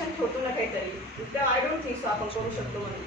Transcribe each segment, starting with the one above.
Option ठेवतो ना काहीतरी, तर आय डोंट थिंक सो आपण करू शकतो म्हणून.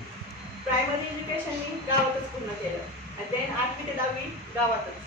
प्रायमरी एज्युकेशन मी गावातच पूर्ण केलं आणि देन 8वी ते 10वी गावातच,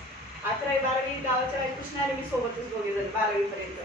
11वी 12वी गावाच्या कृष्णा आणि मी सोबतच दोघे जण 12वीपर्यंत.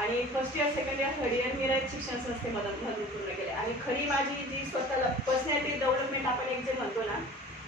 आणि first year second year third year मी रयत शिक्षण संस्थेमधून पूर्ण केले. आणि खरी माझी जी स्वतःला पर्सनॅलिटी डेव्हलपमेंट आपण एक जे म्हणतो ना,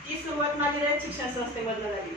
ती सुरुवात माझी रयत शिक्षण संस्थेमधून झाली.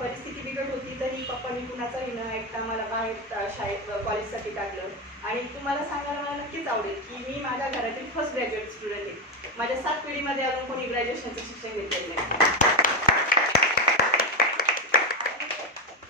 परिस्थिती बिकट होती तरी पप्पांनी कुणाचाही न ऐकता मला बाहेर शाळेत कॉलेजसाठी टाकलं. आणि तुम्हाला सांगायला मला नक्कीच आवडेल की मी माझ्या घरातील फर्स्ट ग्रॅज्युएट स्टुडंट आहे. माझ्या 7 पिढीमध्ये अजून कोणी ग्रॅज्युएशनचं शिक्षण घेतलेलं नाही.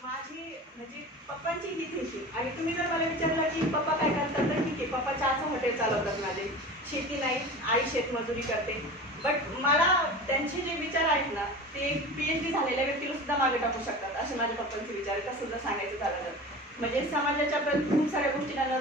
माझी म्हणजे पप्पांची ही थिंकिंग. आणि तुम्ही जर मला विचारलं की पप्पा काय करतात, तर ठीक आहे, पप्पा चहाचं हॉटेल चालवतात माझे, शेती नाही, आई शेतमजुरी करते. बट मला त्यांचे जे विचार आहेत ना, ते PhD झालेल्या व्यक्तीला सुद्धा मागे टाकू शकतात असे माझ्या पप्पांचे विचार आहेत. तसं जर सांगायचं झालं तर म्हणजे समाजाच्या खूप साऱ्या गोष्टींना न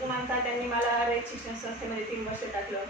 जुमानता त्यांनी मला रयत शिक्षण संस्थेमध्ये 3 वर्ष टाकलं.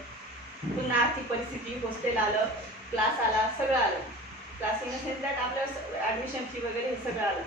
पुन्हा आर्थिक परिस्थिती, हॉस्टेल आलं, क्लास आला, सगळं आलं. Class in the sense that आपलं ॲडमिशन फी वगैरे हे सगळं आलं.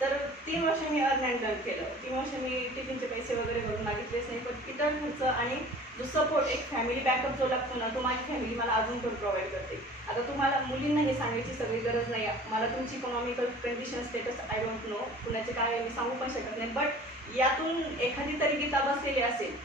तर 3 वर्ष मी अर्न अँड लर्न केलं. 3 वर्ष मी टिफिनचे पैसे वगैरे भरून मागितलेच नाही, पण इतर खर्च आणि जो सपोर्ट, एक फॅमिली बॅकअप जो लागतो ना, तो माझी फॅमिली मला अजून पण प्रोव्हाइड करते. आता तुम्हाला मुलींना हे सांगायची सगळी गरज नाही. मला तुमची economical condition, status I don't know, कुणाचे काय आहे मी सांगू पण शकत नाही. बट यातून एखादी तरी गीता बसलेली असेल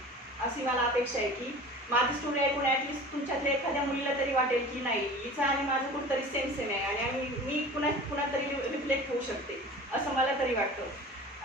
अशी मला अपेक्षा आहे की माझी स्टोरी ऐकून ॲटलिस्ट तुमच्यातल्या एखाद्या मुलीला तरी वाटेल की नाही, हिचं आणि माझं कुठंतरी सेम आहे आणि मी कुणातरी रिफ्लेक्ट होऊ शकते असं मला तरी वाटतं.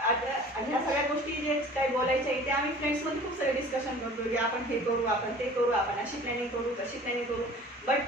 आता ह्या सगळ्या गोष्टी जे काही बोलायच्या आहे ते आम्ही फ्रेंड्समध्ये खूप सगळे डिस्कशन करतो की आपण हे करू, आपण ते करू, आपण अशी प्लॅनिंग करू, तशी प्लॅनिंग करू. बट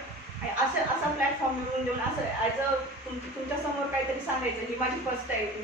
असा प्लॅटफॉर्म मिळून देऊन असं ॲज अ तुमच्यासमोर काहीतरी सांगायचं, ही माझी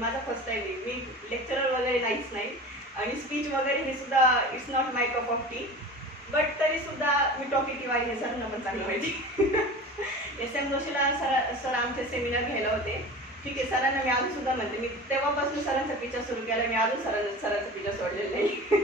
माझा फर्स्ट टाईम आहे. मी लेक्चरर वगैरे नाहीच नाही आणि स्पीच वगैरे हे सुद्धा it's not my cup of T. But तरीसुद्धा मी टॉकेटिव्ह आहे हे सरांना पण चांगलं माहिती. SM जोशीला सर आमचे सेमिनार घ्यायला होते. ठीक आहे, सरांना मी अजून सुद्धा म्हणते, मी तेव्हापासून सरांचा पिक्चर सुरू केला, मी अजून सरांचा पिक्चर सोडलेला नाही.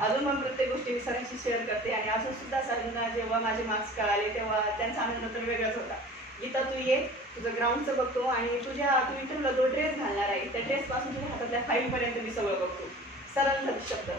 अजून पण प्रत्येक गोष्टी मी सरांशी शेअर करते. आणि अजून सुद्धा सरांना जेव्हा माझे मार्क्स कळाले तेव्हा त्यांचा आनंद तर वेगळाच होता. गीता तू ये, तुझं ग्राउंडचं बघतो आणि तू इंटरव्ह्यूला जो ड्रेस घालणार आहे त्या ड्रेसपासून तुझ्या हातातल्या फाईलपर्यंत मी सगळं बघतो. सरांचा शब्द.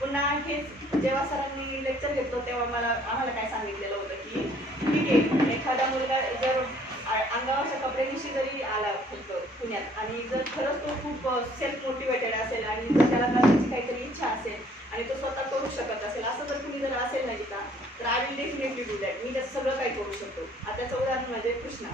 पुन्हा हेच जेव्हा सरांनी लेक्चर घेतलं तेव्हा आम्हाला काय सांगितलेलं होतं की ठीक आहे, एखादा मुलगा जर अंगावरच्या कपड्यांशी जरी आला फक्त पुण्यात आणि जर खरंच तो खूप सेल्फ मोटिवेटेड असेल आणि जर त्याला करण्याची काहीतरी इच्छा असेल आणि तो स्वतः करू शकत असेल, असं जर तुम्ही जर असेल ना गीता, तर I will definitely do that. मी त्याचं सगळं काही करू शकतो. आता त्याचं उदाहरण म्हणजे कृष्णा,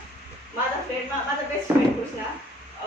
माझा बेस्ट फ्रेंड कृष्णा.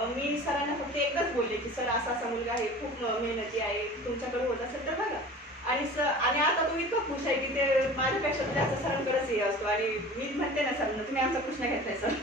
मी सरांना फक्त एकदाच बोलले की सर असा मुलगा आहे, खूप मेहनती आहे, तुमच्याकडे होत असेल तर बघा. आणि आता तो इतका खुश आहे की ते माझ्यापेक्षा जास्त सरांकडेच हे असतो. आणि मी म्हणते ना सरांना, तुम्ही आमचा कृष्णा घेतलाय सर.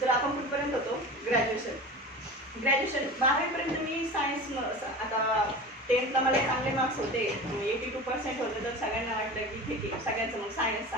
तर आपण कुठपर्यंत होतो? ग्रॅज्युएशन 12वीपर्यंत मी सायन्स. आता 10thला मला चांगले मार्क्स होते, 82% होते. तर सगळ्यांना वाटलं की ठीक आहे, सगळ्यांचं मग सायन्स.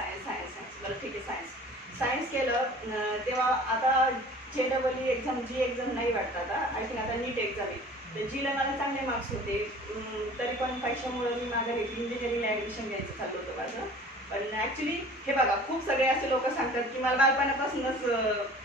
बरं ठीक आहे, सायन्स केलं. तेव्हा आता JEE एक्झाम, जी एक्झाम नाही वाटतं आता, आय थिंक आता नीट एक्झाम आहे. तर जीला मला चांगले मार्क्स होते. तरी पण पैशामुळे मी माझ्या इंजिनिअरिंगला ॲडमिशन घ्यायचं चालू होतं माझं. पण ॲक्च्युली हे बघा, खूप सगळे असे लोक सांगतात की मला बालपणापासूनच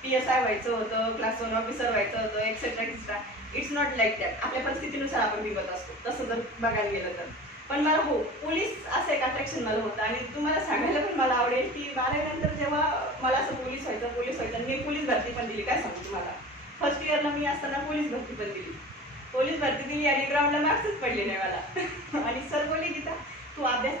PSI व्हायचं होतं, क्लास 1 ऑफिसर व्हायचं होतं, etcetera. It's not like that. आपल्या परिस्थितीनुसार आपण निघत असतो तसं जर बघायला गेलं तर. पण मला पोलीस असं एक अट्रॅक्शन मला होतं. आणि तुम्हाला सांगायला पण मला आवडेल की 12वीनंतर जेव्हा मला असं पोलीस व्हायचं, मी पोलीस भरती पण दिली. काय सांगू तुम्हाला, फर्स्ट इयरला मी असताना पोलीस भरती पण दिली आणि ग्राउंडला मार्क्सच पडले नाही मला. आणि सर बोलले गीता तू अभ्यास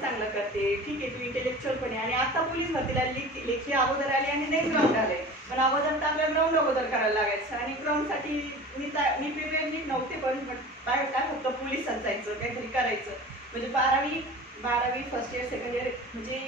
चांगला करते, ठीक आहे, तू इंटेलेक्च्युअल पण आहे. आणि आता पोलीस भरतीला लेखी अगोदर आली आणि नाही ग्राउंड आले. पण अगोदर तर आपल्या ग्राउंड अगोदर करायला लागायचं. आणि ग्राउंडसाठी मी प्रिपेअर नीट नव्हते, पण काय फक्त पोलीस जायचं, काहीतरी करायचं. म्हणजे 12वी फर्स्ट इयर सेकंड इयर, म्हणजे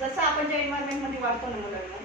जसं आपण ज्या एन्व्हायरमेंटमध्ये वाढतो ना मुलांना,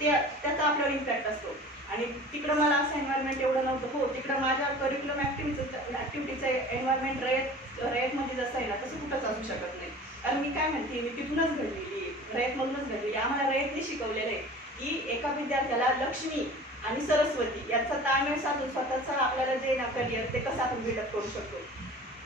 त्याचा आपल्यावर इम्पॅक्ट असतो. आणि तिकडं मला असं एन्व्हायरमेंट एवढं नव्हतं. हो, तिकडं माझ्या करिक्युलम ॲक्टिव्हिटीचं एन्व्हायरमेंट रयतमध्ये जसं आहे ना, तसं कुठंच असू शकत नाही. कारण मी काय म्हणते, मी तिथूनच घडलेली आहे, रयतमधूनच घडलेली. आम्हाला रयतने शिकवलेलं आहे की एका विद्यार्थ्याला लक्ष्मी आणि सरस्वती याचा ताळमेळ साधून स्वतःचं आपल्याला जे ना करिअर ते कसं आपण बिल्डअप करू शकतो.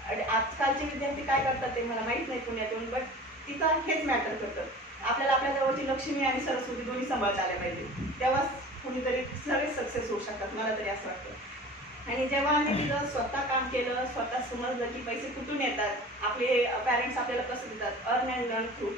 आणि आजकालचे विद्यार्थी काय करतात ते मला माहीत नाही पुण्यात येऊन, बट तिथं हेच मॅटर करतं. आपल्याला आपल्या जवळची लक्ष्मी आणि सरस्वती दोन्ही सांभाळता आल्या पाहिजे, तेव्हाच कुणीतरी सगळे सक्सेस होऊ शकतात. मला तरी असं वाटतं. आणि जेव्हा आम्ही तिथं स्वतः काम केलं, स्वतः समजलं की पैसे कुठून येतात, आपले पॅरेंट्स आपल्याला कसं देतात, earn and learn through.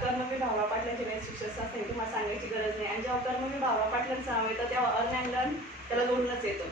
Karmaveer Bhaurao पाटलांचे बेस्ट शिक्षक असते, तुम्हाला सांगायची गरज नाही. आणि जेव्हा कर्मवीर भाऊराव पाटलांचं नाव येतं तेव्हा अर्न अँड लर्न त्याला जोडूनच येतं.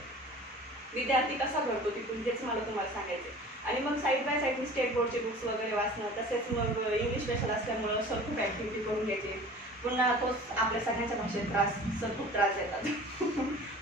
विद्यार्थी कसा घडतो तिथून तेच मला तुम्हाला सांगायचं. आणि मग side by side me state बोर्डचे बुक्स वगैरे वाचणं, तसेच मग इंग्लिश स्पेशल असल्यामुळं सर खूप ॲक्टिव्हिटी करून घ्यायचे. पुन्हा तोच आपल्या सगळ्यांच्या भाषेत सर खूप त्रास देतात.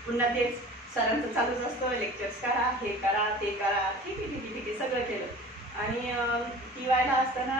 पुन्हा तेच सरांचं चालूच असतं, लेक्चर्स करा, हे करा, ते करा, ठीक आहे सगळं केलं. आणि TYला असताना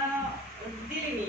दिली मी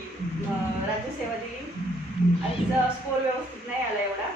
राज्यसेवा दिली आणि तिचा स्कोर व्यवस्थित नाही आला एवढा.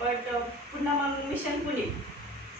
बट पुन्हा मग मिशन पुणे,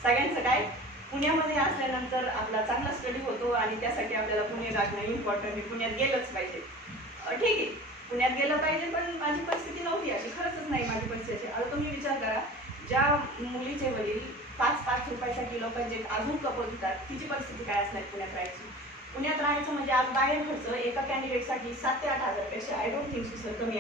सगळ्यांचं काय पुण्यामध्ये असल्यानंतर आपला चांगला स्टडी होतो आणि त्यासाठी आपल्याला पुणे लागणं इम्पॉर्टंट आहे. पुण्यात गेलंच पाहिजे. ठीक आहे, पुण्यात गेलं पाहिजे, पण माझी परिस्थिती नव्हती अशी, खरंच नाही माझी परिस्थिती अशी. आता तुम्ही विचार करा, ज्या मुलीचे वडील 5-5 रुपयाचा किलो पाहिजे अजून कपत होतात, तिची परिस्थिती काय असणार पुण्यात राहायची. पुण्यात राहायचं म्हणजे आज बाहेर खर्च एका कॅन्डिडेटसाठी 7 ते 8 हजारपेक्षा आय डोंट थिंक सर कमी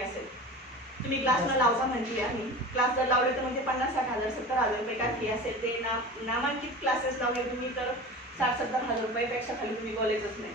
असेल. तुम्ही क्लासला लावता म्हणते, आम्ही क्लास जर लावले तर म्हणजे 50-60 हजार 70 हजार रुपये काय फी असेल. ते नामांकित क्लासेस लावले तुम्ही तर 60-70 हजार रुपयापेक्षा खाली तुम्ही कॉलेजच नाही.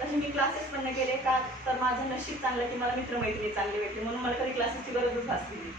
तसे मी क्लासेस पण नाही केले का, तर माझं नशीब चांगलं की मला मित्रमैत्रिणी चांगले भेटले, म्हणून मला कधी क्लासेसची गरजच भासली नाही.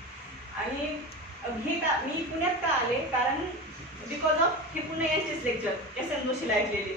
आणि हे का मी पुण्यात का आले, कारण बिकॉज ऑफ हे पुणे यांचेच लेक्चर SN जोशीला ऐकलेले.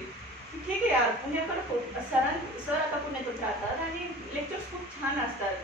ठीक आहे यार, पुण्याकडे खूप सर आता पुण्यातच राहतात आणि लेक्चर्स खूप छान असतात.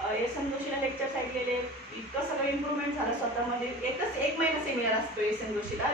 SN जोशीला लेक्चर्स ऐकलेले, इतकं सगळं इम्प्रूव्हमेंट झालं स्वतःमध्ये. एक महिना सेमिनार असतो SN जोशीला,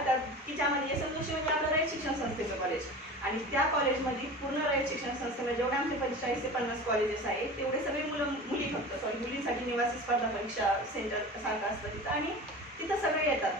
तिच्यामध्ये SN जोशी म्हणजे आपलं रयत शिक्षण संस्थेचं कॉलेज. आणि त्या कॉलेजमध्ये पूर्ण रयत शिक्षण संस्थेला जेवढे आमचे 45 ते 50 कॉलेजेस आहेत तेवढे सगळे मुली फक्त मुलींसाठी निवासी स्पर्धा परीक्षा सेंटर सारखं असतं तिथं, आणि तिथं सगळे येतात.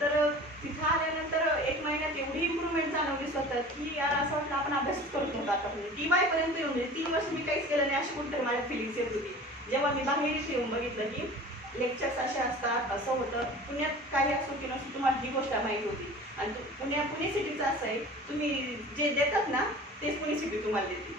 तर तिथं आल्यानंतर 1 महिन्यात एवढी इम्प्रूव्हमेंट जाणवली स्वतः की यार असं वाटलं आपण अभ्यासच करत नव्हतो आतापर्यंत. TY पर्यंत येऊन म्हणजे 3 वर्ष मी काहीच केलं नाही अशी कुठेतरी माझ्या फिलिंग्स येत होती. जेव्हा मी बाहेरच येऊन बघितलं की लेक्चर्स असे असतात, असं होतं. पुण्यात काही असो की नसो तुम्हाला ही गोष्ट माहिती होती. आणि पुणे सिटीचं असं आहे, तुम्ही जे देतात ना तेच पुणे सिटी तुम्हाला देते.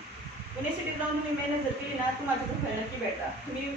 पुणे सिटीत जाऊन तुम्ही मेहनत जर केली ना तुम्हाला तिथं फळ नक्की भेटता. तुम्ही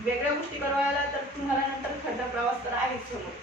वेगळ्या गोष्टी करायला तर तुम्हाला नंतर खड्डा प्रवास तर आहेच समोर.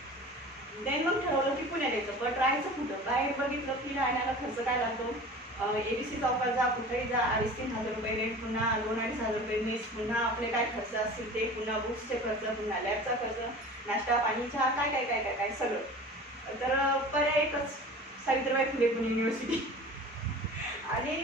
देन मग ठरवलं की पुण्यात यायचं, पण राहायचं कुठं. बाहेर बघितलं की राहण्याला खर्च काय लागतो. ABC चौकात जा, कुठेही जा, 2,500-3 हजार रुपये रेंट, पुन्हा 2-2.5 हजार रुपये मेस, पुन्हा आपले काय खर्च असतील ते, पुन्हा बुक्सचे खर्च, पुन्हा लॅबचा खर्च, नाश्ता पाणी चहा, काय सगळं. तर पर्याय एकच, सावित्रीबाई फुले पुणे युनिव्हर्सिटी. आणि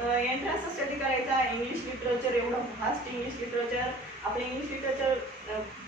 एंट्रन्स स्टडी करायचा. इंग्लिश लिटरेचर, एवढं फास्ट इंग्लिश लिटरेचर. आपलं इंग्लिश लिटरेचर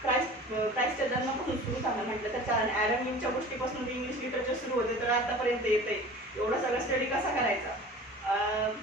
क्राईस्टच्या जन्मापासून सुरू झालं म्हटलं तर कारण ॲडम लीमच्या गोष्टीपासून इंग्लिश लिटरेचर सुरू होते तर आतापर्यंत येते. एवढा सगळा स्टडी कसा करायचा.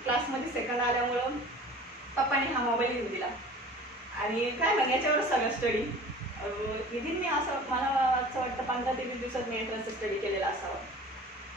क्लासमध्ये सेकंड आल्यामुळं पप्पाने हा मोबाईल घेऊन दिला आणि काय मग याच्यावर सगळं स्टडी विदिन मी असं मला असं वाटतं 15 ते 20 दिवसात मी एंट्रन्स स्टडी केलेला असावा.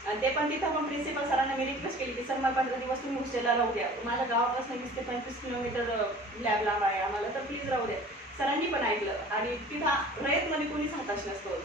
आणि ते पण तिथं पण प्रिन्सिपल सरांना मी रिक्वेस्ट केली की सर मला 15 दिवस तुम्ही हॉस्टेलला राहू द्या. माझ्या गावापासून 20 ते 25 किलोमीटर लॅब लांब आहे आम्हाला, तर प्लीज राहू द्या. सरांनी पण ऐकलं आणि तिथं रयतमध्ये कोणीच हाताश नसतो.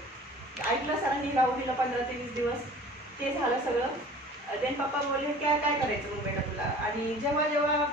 ऐकलं सरांनी, राहू दिलं 15 ते 20 दिवस. ते झालं सगळं. देन पप्पा बोलले काय करायचं मग बेटा तुला. आणि जेव्हा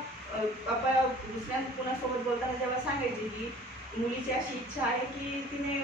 पप्पा दुसऱ्या कुणासोबत बोलताना जेव्हा सांगायचे की मुलीची अशी इच्छा आहे की तिने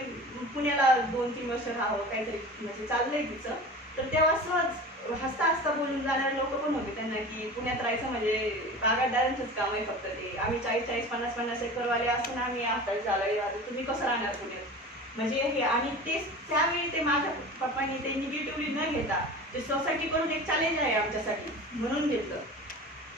पुण्याला 2-3 वर्ष राहावं, काहीतरी म्हणजे चाललंय तिचं, तर तेव्हा सहज हसता बोलून जाणारे लोक पण होते त्यांना की पुण्यात राहायचं म्हणजे बागायतदारांचंच काम आहे फक्त ते. आम्ही 40-40, 50-50 एकरवाले असून आम्ही आता झालं, तुम्ही कसं राहणार पुण्यात म्हणजे हे. आणि तेच त्यावेळी ते माझ्या पप्पांनी ते निगेटिव्हली न घेता ते सोसायटीकडून एक चॅलेंज आहे आमच्यासाठी म्हणून घेतलं.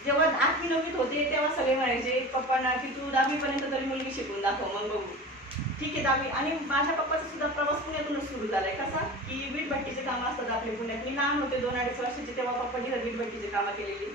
जेव्हा 8वी-9वीत होते तेव्हा सगळे म्हणायचे पप्पांना की तू 10वीपर्यंत तरी मुलगी शिकून दाखव, मग बघू. ठीक आहे 10वी. आणि माझ्या पप्पाचा सुद्धा प्रवास पुण्यातूनच सुरू झालाय. कसा की वीटभट्टीचे कामं असतात आपले पुण्यात. मी लहान होते 2-2.5 वर्षाचे तेव्हा पप्पांनी वीटभट्टीचे कामं केलेली.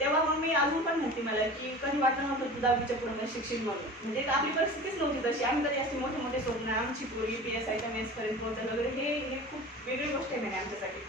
तेव्हा मग मी अजून पण म्हणते मला की कधी वाटलं नव्हतं तू 10वीच्या पूर्ण शिक्षण म्हणून. म्हणजे आपली परिस्थितीच नव्हती तशी. आम्ही तरी असे मोठे स्वप्न, आमची पोरी PSIच्या मेन्सपर्यंत पोहोचत वगैरे, हे खूप वेगळी गोष्ट आहे म्हणजे आमच्यासाठी.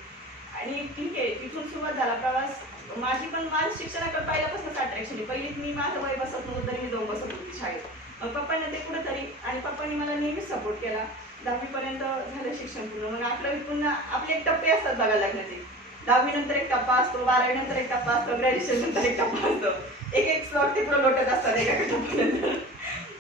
आणि ठीक आहे तिथून सुरुवात झाला प्रवास. माझ्या शिक्षणाकडे पहिल्यापासूनच अट्रॅक्शन आहे. पहिलीच मी माझं वय बसत नव्हतं तरी मी जाऊन बसत होती शाळेत. पप्पांना ते कुठंतरी, आणि पप्पांनी मला नेहमीच सपोर्ट केला. 10वीपर्यंत झालं शिक्षण पूर्ण. मग 11वी पुन्हा आपले एक टप्पे असतात बघायला लग्नाचे. 10वी नंतर एक टप्पा असतो, 12वी नंतर एक टप्पा असतो, ग्रॅज्युएशन नंतर एक टप्पा असतो. एक स्लॉट ते पुढे लोटत असतात एका टप्प्यानंतर.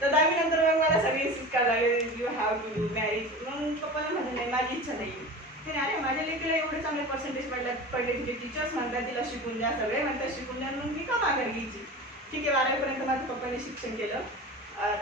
तर 10वी नंतर मग मला सगळे इन्सिस्ट करायला लागले you have to do marriage. मग पप्पाला म्हणलं नाही माझी इच्छा नाही. ते नाही, अरे माझ्या लेकीला एवढे चांगले पर्सेंटेज पडले तिथे टीचर्स म्हणतात तिला शिकून द्या, सगळे म्हणतात शिकून द्या, मग मी का माघार घ्यायची. ठीक आहे, 12वीपर्यंत माझ्या पप्पाने शिक्षण केलं.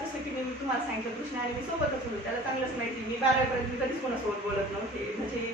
जसं की मी तुम्हाला सांगितलं, कृष्णा आणि मी सोबतच होतो, त्याला चांगलंच माहिती. मी 12वीपर्यंत मी कधीच कोणासोबत बोलत नव्हते, म्हणजे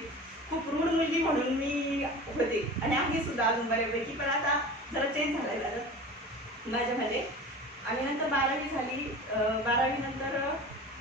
खूप रूढ मुलगी म्हणून मी होते आणि आहे सुद्धा अजून बऱ्यापैकी. पण आता जरा चेंज झालाय जरा माझ्यामध्ये. आणि नंतर 12वी झाली. 12वी नंतर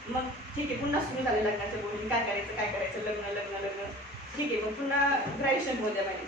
मग ठीक आहे, पुन्हा सुरू झाले लग्नाच्या बोलणी, काय करायचं, लग्न लग्न लग्न. ठीक आहे, मग पुन्हा ग्रॅज्युएशन होत्या माझे.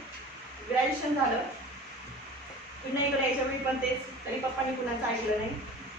ग्रॅज्युएशन झालं, पुन्हा इकडे यायच्या वेळी पण तेच. तरी पप्पांनी कुणाचं ऐकलं नाही.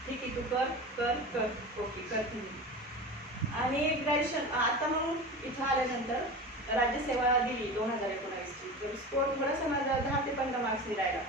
ठीक आहे, तू कर कर कर, ओके कर तुम्ही. आणि ग्रॅज्युएशन आता मग इथं आल्यानंतर राज्यसेवा दिली 2019ची. तर स्कोर थोडासा माझा 10 ते 15 मार्क्सनी राहिला.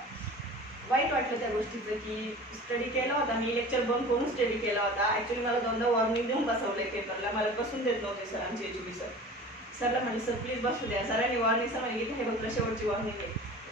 वाईट वाटलं त्या गोष्टीचं की स्टडी केला होता मी, लेक्चर बंक करून स्टडी केला होता. ॲक्च्युली मला 2दा वॉर्निंग देऊन बसवलंय पेपरला, मला बसून देत नव्हते सर, आमचे एज्युबी सर. सरला म्हणजे सर प्लीज बसू द्या. सरांनी वॉर्निंग, सर म्हणजे हे बघ शेवटची वॉर्निंग आहे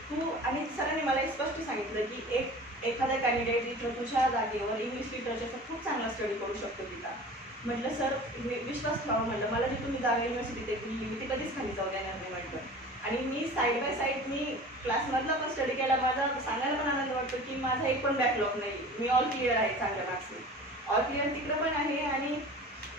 तू. आणि सरांनी मला एक स्पष्ट सांगितलं की एखादा कॅन्डिडेट इथं तुझ्या जागेवर इंग्लिश लिटरेचरचा खूप चांगला स्टडी करू शकतो तिथं. म्हटलं सर विश्वास ठेवा, म्हटलं मला जी तुम्ही जागा युनिव्हर्सिटीत दिली मी ती कधीच खाली जाऊ देणार नाही म्हटलं. आणि मी साईड बाय साईड मी क्लासमधला पण स्टडी केला. माझा सांगायला पण आनंद वाटतो की माझा एक पण बॅकलॉग नाही, मी ऑल क्लिअर आहे चांगल्या मार्क्सने. ऑल क्लिअर तिकडं पण आहे. आणि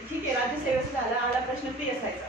ठीक आहे, राज्यसेवेचं झालं. आला प्रश्न PSIचा.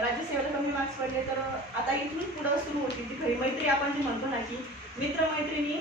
राज्यसेवेला कमी मार्क्स पडले तर आता इथून पुढं सुरू होती ती खरी मैत्री. आपण जे म्हणतो ना की मित्रमैत्रिणी.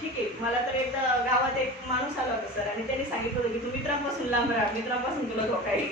ठीक आहे, मला तर एकदा गावात एक माणूस आला होता सर, आणि त्यांनी सांगितलं होतं की तू मित्रांपासून लांब राहा, मित्रांपासून तुला धोका आहे.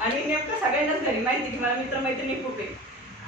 आणि नेमकं सगळ्यांनाच घरी माहिती की मला मित्रमैत्रिणी खूप आहे.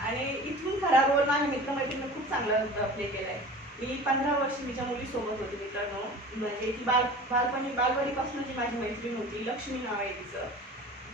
आणि इथून खरा रोल माझ्या मित्रमैत्रिणीने खूप चांगला प्ले केला आहे. मी 15 वर्ष तिच्या मुलीसोबत होती मित्रांनो. म्हणजे ती बालवाडीपासून जी माझी मैत्रीण होती, लक्ष्मी नाव आहे तिचं.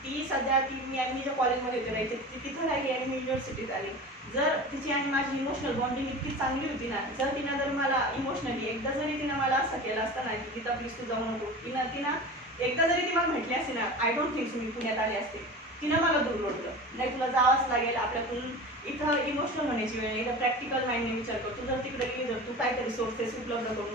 ती सध्या मी ज्या कॉलेजमध्ये होते राहायचे ती तिथं राहिली आणि मी युनिव्हर्सिटीत आली. जर तिची आणि माझी इमोशनल बॉन्डिंग इतकी चांगली होती ना, जर तिनं जर मला इमोशनली एकदा जरी तिनं मला असं केलं असतं ना की तिथं प्लीज तू जाऊ नको, तिनं एकदा जरी ती मला म्हटली असते ना, आय डोंट थिंक मी पुण्यात आले असते, तिनं मला दूर ओढलं नाही, तुला जावंच लागेल आपल्याकडून. इथं इमोशनल होण्याची वेळ, इथं प्रॅक्टिकल माइंडने विचार कर. तू जर तिकडे गेली, जर तू काहीतरी सोर्सेस उपलब्ध करून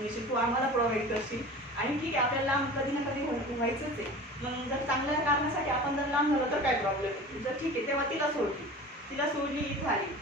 देशील, तू आम्हाला प्रोव्हाइड करशील. आणि ठीक आहे, आपल्याला लांब कधी ना कधी व्हायचंच आहे. मग जर चांगल्या कारणासाठी आपण जर लांब झालो तर काय प्रॉब्लेम. जर ठीक आहे, तेव्हा तिला सोडली, इथं आली.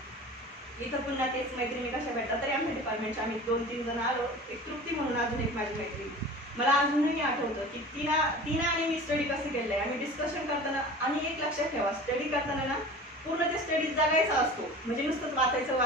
इथं पुन्हा तेच मैत्रिणी कशा भेटतात. तरी आमच्या डिपार्टमेंटच्या आम्ही 2-3 जण आलो. एक तृप्ती म्हणून अजून एक माझी मैत्रिणी. मला अजूनही आठवतं की तिनं आणि मी स्टडी कसं केलं आहे. आम्ही डिस्कशन करताना, आणि एक लक्षात ठेवा, स्टडी करताना ना पूर्ण ते स्टडीज जगायचा असतो. म्हणजे नुसतंच वाचायचं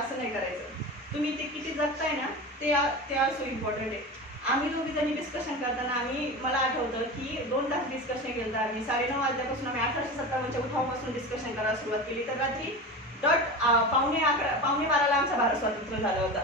असं नाही करायचं. तुम्ही ते किती जगताय ना ते ऑल्सो इम्पॉर्टंट आहे. आम्ही दोघी जणी डिस्कशन करताना मला आठवतं की 2 तास डिस्कशन केलं. आम्ही 9:30 वाजल्यापासून आम्ही 1857च्या उठावापासून डिस्कशन करायला सुरुवात केली. तर रात्री डॉट 11:45 आमचा भारत स्वातंत्र्य झाला होता.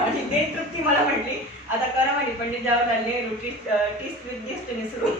आणि ते तृप्ती मला म्हटली, आता करा म्हणे पंडित जवाहरलाल नेहरू टीस्ट विथ डेस्टिनी सुरू.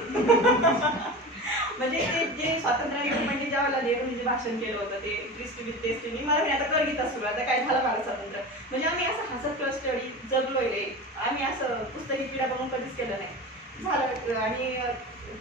म्हणजे ते जे स्वातंत्र्य पंडित जवाहरलाल नेहरूंनी जे भाषण केलं होतं ते टीस्ट विथ डेस्टिनी, मला म्हणे आता कर गीता सुरू, आता काय झालं भारत स्वातंत्र्य. म्हणजे आम्ही असं हसत स्टडी जगलोय रे. आम्ही असं पुस्तकी पिढ्या बघून कधीच केलं नाही झालं. आणि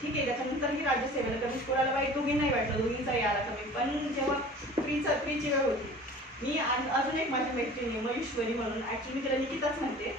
ठीक आहे, त्याच्यानंतर मी राज्यसेवेला कमी स्कोर आला बाई, दोघींनाही वाटलं, दोघींचाही आला कमी. पण जेव्हा फ्रीची वेळ होती, मी अजून एक माझी मैत्रिणी मयुश्वरी म्हणून, ॲक्च्युली तिला निकिताच म्हणते,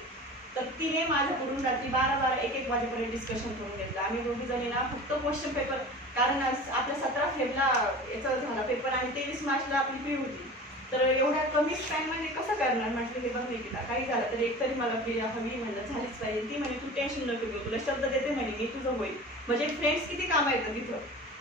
तर तिने माझ्याकडून रात्री 12 1 वाजेपर्यंत डिस्कशन करून घेतलं. आम्ही दोघी जणींना फक्त क्वेश्चन पेपर, कारण आपल्या 17 फेब्रुवारीला याचा झाला पेपर आणि 23 मार्चला आपली फी होती. तर एवढ्या कमी टाईममध्ये कसं करणार म्हटलं. हे बघ निकिता, काही झालं तर एकतरी मला फी हवी, म्हणलं झालीच पाहिजे. ती म्हणे तू टेन्शन नको घेऊ, तुला शब्द देते म्हणे मी, तुझं होईल. म्हणजे फ्रेंड्स किती काम येतं तिथं.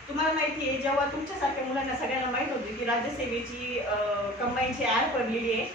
तुम्हाला माहिती आहे, जेव्हा तुमच्यासारख्या मुलांना सगळ्यांना माहीत होती की राज्यसेवेची कंबाईनची ॲड पडलेली आहे,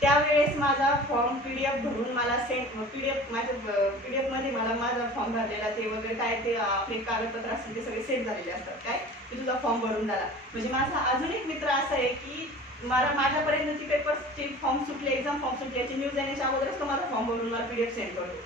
त्यावेळेस माझा फॉर्म PDF भरून मला PDF मध्ये मला माझा फॉर्म भरलेला ते वगैरे काय ते आपले कागदपत्र असतील ते सगळे सेट झालेले असतात. काय की तुझा फॉर्म भरून झाला. म्हणजे माझा अजून एक मित्र असा आहे की माझ्यापर्यंतची पेपर्सचे फॉर्म सुटले, एक्झाम फॉर्म सुटले, याची न्यूज येण्याच्या अगोदरच तो माझा फॉर्म भरून मला PDF सेंड करतो.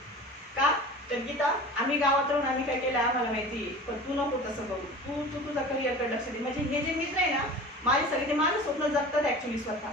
का तर गीता, आम्ही गावात राहून आम्ही काय केलं आम्हाला माहिती आहे, पण तू नको तसं करू, तू तुझा करिअरकडे लक्ष दे. म्हणजे हे जे मित्र आहे ना माझे सगळे, ते माझं स्वप्न जगतात ॲक्च्युली स्वतः.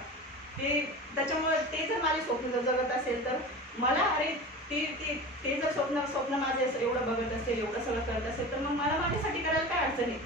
त्याच्यामुळे ते जर माझे स्वप्न जर जगत असेल तर मला, अरे ते जर स्वप्न माझे असं एवढं बघत असेल, एवढं सगळं करत असेल, तर मग मला माझ्यासाठी करायला काय अडचण आहे.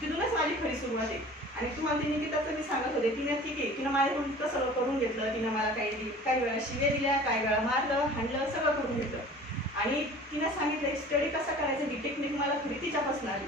तिथूनच माझी खरी सुरुवात आहे. आणि तुम्हाला ते निकिताचं मी सांगत होते, तिने ठीक आहे, तिनं माझ्याकडून इतकं सगळं करून घेतलं. तिनं मला काही वेळा शिव्या दिल्या, काही वेळा मारलं, हाणलं, सगळं करून घेतलं. आणि तिनं सांगितलं स्टडी कसा करायचा, ही टेक्निक मला खरी तिच्यापासून आली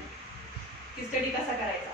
की स्टडी कसा करायचा.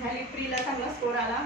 झाली. प्रीला चांगला स्कोर आला.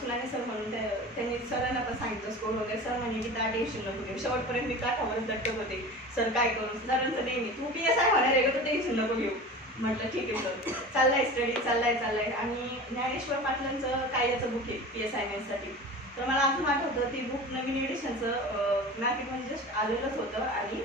सुनाने सर म्हणून त्यांनी सरांना पण सांगितलं स्कोर वगैरे. सर म्हणे की त्या टेन्शन नको घेऊ. शेवटपर्यंत मी काठावरच दट्टक होते. सर काय करू? सरांचं नेहमी तू PSI होणार आहे का, तर टेन्शन नको घेऊ. म्हटलं ठीक आहे सर. चाललाय स्टडी, चाललाय. आणि ज्ञानेश्वर पाटलांचं कायद्याचं बुक आहे PSI मेन्ससाठी. तर मला अजून आठवतं ते बुक नवीन एडिशनचं मार्केटमध्ये जस्ट आलेलंच होतं. आणि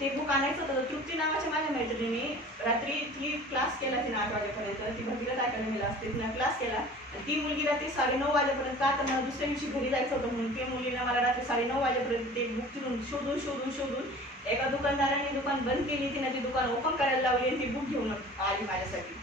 ते बुक आणायचं होतं. तृप्ती नावाच्या माझ्या मैत्रिणीने रात्री ती क्लास केला तिने 8 वाजेपर्यंत. ती भगीरथ अकॅडमीला असते. तिने क्लास केला. ती मुलगी रात्री 9:30 वाजेपर्यंत, का तर मला दुसऱ्या दिवशी घरी जायचं होतं म्हणून त्या मुलीला मला रात्री 9:30 वाजेपर्यंत ते बुक तिथून शोधून एका दुकानदाराने दुकान बंद केली. तिने ती दुकान ओपन करायला लावली आणि ती बुक घेऊन आली माझ्यासाठी.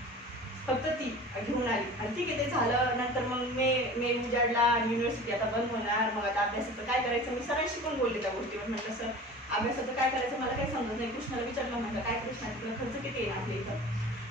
फक्त ती घेऊन आली. आणि ठीक आहे, ते झालं. नंतर मग मे उजाडला आणि युनिव्हर्सिटी आता बंद होणार. मग आता अभ्यासाचं काय करायचं? मी सरांशी पण बोलले त्या गोष्टीवर. म्हटलं सर अभ्यासाचं काय करायचं मला काही समजत नाही. कृष्णाला विचारलं, म्हटलं काय कृष्णा तुला खर्च किती येईल आपल्या इथं?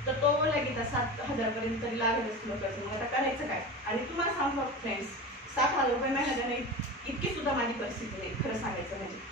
तर तो बोलला की 7,000 पर्यंत तरी लागेलच तुला खर्च. मग आता करायचं काय? आणि तुम्हाला सांगू फ्रेंड्स, 7,000 रुपये महिन्यात नाही इतकी सुद्धा माझी परिस्थिती नाही खरं सांगायचं म्हणजे.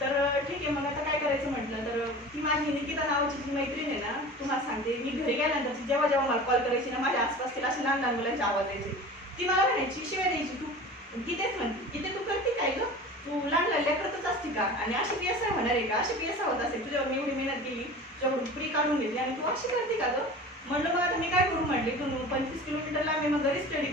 तर ठीक आहे, मग आता काय करायचं म्हटलं. तर ती माझी निकिता नावाची जी मैत्रीण आहे ना, तुम्हाला सांगते, मी घरी गेल्यानंतर जेव्हा मला कॉल करायची ना, माझ्या आसपास तिला असे लहान मुलांचे आवाज यायचे. ती मला म्हणायची, शिवाय द्यायची, तू गीतेच म्हणते गीते तू करते काय ग, तू लहान लेकरतच असते का? आणि अशी PSI होणार आहे का? अशी PSI होत असेल, तुझ्यावर मी एवढी मेहनत केली, तुझ्याकडून फ्री काढून घेतली आणि तू अशी करते का ग? म्हणलं मग आता मी काय करू? म्हटले तू 25 किलोमीटरला मी मग घरी स्टडी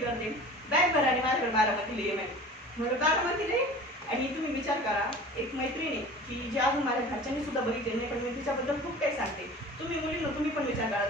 करते. बॅग भरा आणि माझ्याकडे बारामतीला ये. म्हणलं बारामतीला. आणि तुम्ही विचार करा, एक मैत्रीण आहे की जी अजून माझ्या घरच्यांनी सुद्धा बघितले नाही, पण मी तिच्याबद्दल खूप काही सांगते. तुम्ही मुलींनो तुम्ही पण विचार करा.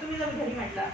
तुम्ही जर घरी म्हटला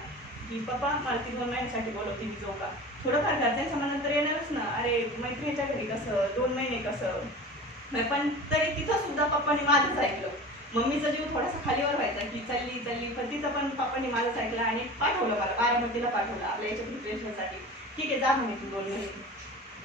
की पप्पा मला ती 2 महिन्यासाठी बोलवते, मी जाऊ का? थोडंफार घरच्यांच्या मनात तर येणारच ना, अरे मैत्रिणीच्या घरी कसं 2 महिने कसं. पण तरी तिथं सुद्धा पप्पांनी माझंच ऐकलं. मम्मीचा जीव थोडासा खालीवर व्हायचा की चालली, पण तिथं पण पप्पांनी माझंच ऐकलं आणि पाठवलं मला बारामतीला, पाठवलं आपल्या याच्या प्रिपरेशनसाठी. ठीक आहे जा म्हणे तू 2 महिने.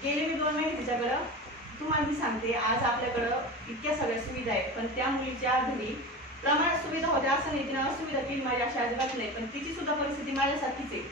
गेले मी 2 महिने तिच्याकडं. तुम्हाला मी सांगते, आज आपल्याकडं इतक्या सगळ्या सुविधा आहेत, पण त्या मुलीच्या घरी प्रमाणात सुविधा होत्या असं नाही. तिनं असुविधा केली माझी अशी अजिबात नाही, पण तिची सुद्धा परिस्थिती माझ्यासारखीच आहे.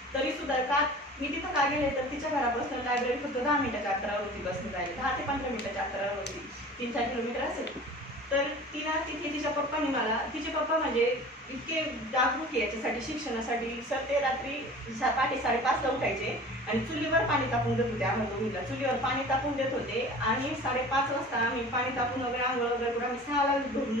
तरी सुद्धा का मी तिथं का गेले, तर तिच्या घरापासून लायब्ररी फक्त 10 मिनिटाच्या अंतरावर होती. बसने जायला 10 ते 15 मिनिटाच्या अंतरावर होती. 3-4 किलोमीटर असेल. तर तिथे तिच्या पप्पांनी मला, तिचे पप्पा म्हणजे इतके जागरूक आहे याच्यासाठी, शिक्षणासाठी. सर ते रात्री पहाटे 5:30ला उठायचे आणि चुलीवर पाणी तापून देत होते. आम्हाला दोघीला चुलीवर पाणी तापून देत होते. आणि 5:30 वाजता आम्ही पाणी तापून वगैरे आंघोळ वगैरे करून आम्ही 6ला घरून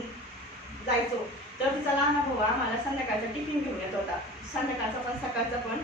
जायचो. तर तिचा लहान भाऊ आम्हाला संध्याकाळचा टिफिन घेऊन येत होता. संध्याकाळचा पण सकाळचा पण.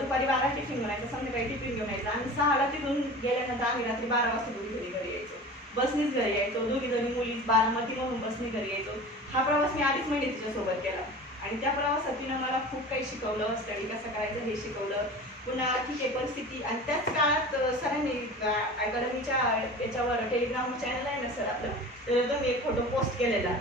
दुपारी 12 टिफिन घेऊन यायचं, संध्याकाळी टिफिन घेऊन यायचं. आणि 6ला तिथून गेल्यानंतर आम्ही रात्री 12 वाजता घरी यायचो. बसनीच घरी यायचो. दोघी जणी मुलीच बारामतीवरून बसने घरी यायचो. हा प्रवास मी 2.5 महिने तिच्यासोबत केला. आणि त्या प्रवासात तिनं मला खूप काही शिकवलं. स्टडी कसं करायचं हे शिकवलं. पुन्हा ठीक आहे परिस्थिती. आणि त्याच काळात सरांनी अकॅडमीच्या याच्यावर टेलिग्राम चॅनल आहे ना सर आपलं, तर तो मी एक फोटो पोस्ट केलेला.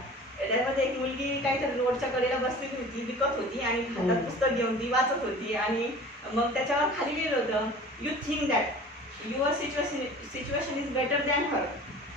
त्यामध्ये एक मुलगी काहीतरी रोडच्या कडेला बसलेली होती, विकत होती आणि हातात पुस्तक घेऊन ती वाचत होती. आणि मग त्याच्यावर खाली लिहिलं होतं, you think that your situation is better than her.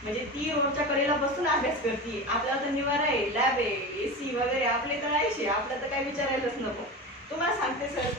म्हणजे ती रोडच्या कडेला बसून अभ्यास करते. आपल्याला तर निवारा आहे, लॅब आहे, AC वगैरे, आपले तर आहेच. आपल्याला तर काही विचारायलाच नको. तुम्हाला सांगते सर,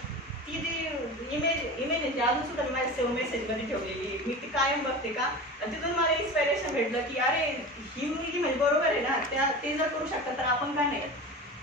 ती जी इमेज आहे ती अजून सुद्धा मी माझ्या सेव्ह मेसेजमध्ये ठेवलेली. मी ती कायम बघते का. तिथून मला इन्स्पिरेशन भेटलं की अरे ही मुलगी म्हणजे बरोबर आहे ना, ते जर करू शकतात तर आपण का नाही.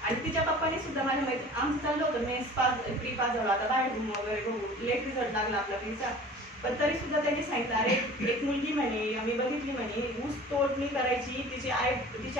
आणि तिच्या पप्पांनी सुद्धा माझ्या माहिती आमचं चाललं होतं मेन्स प्री पास झालं, आता बाहेर रूम वगैरे बघू, लेट रिझल्ट लागला आपला प्रीचा. पण तरी सुद्धा त्यांनी सांगितलं अरे एक मुलगी म्हणे आम्ही बघितली म्हणे, ऊस तोडणी करायची, तिची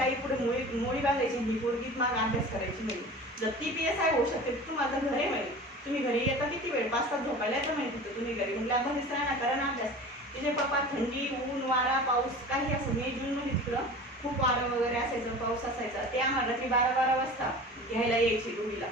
आई पुढे मोळी बांधायची, ही पोरगीत माग अभ्यास करायची म्हणे. जर ती PSI होऊ शकते तर माझं घर आहे म्हणे. तुम्ही घरी येता किती वेळ, 5 तास झोपायला येतं म्हणे तिथं तुम्ही घरी. म्हणजे आपण दिसता ना, करा ना अभ्यास. तिचे पप्पा थंडी, ऊन, वारा, पाऊस काही असं मे जून मध्ये तिकडं खूप वारं वगैरे असायचं, पाऊस असायचा. ते आम्हाला रात्री 12 वाजता घ्यायला यायची दोघीला.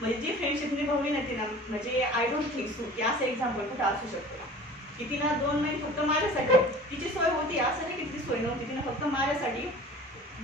म्हणजे जी फ्रेंडशिप निभावली ना तिनं, म्हणजे आय डोंट थिंक सो की असं एक्झाम्पल कुठं असू शकतो की तिनं 2 महिने फक्त माझ्यासाठी. तिची सोय होती असं नाही की तिची सोय नव्हती. तिनं फक्त माझ्यासाठी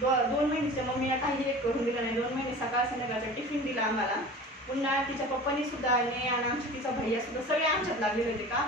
2 महिन्याच्या मम्मीला काही एक करून दिलं नाही. 2 महिने सकाळ संध्याकाळचा टिफिन दिला आम्हाला. पुन्हा तिच्या पप्पांनी सुद्धा आणि आमची तिचा भैया सुद्धा सगळे आमच्यात लागलेले होते का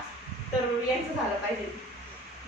तर यायचं झालं पाहिजे.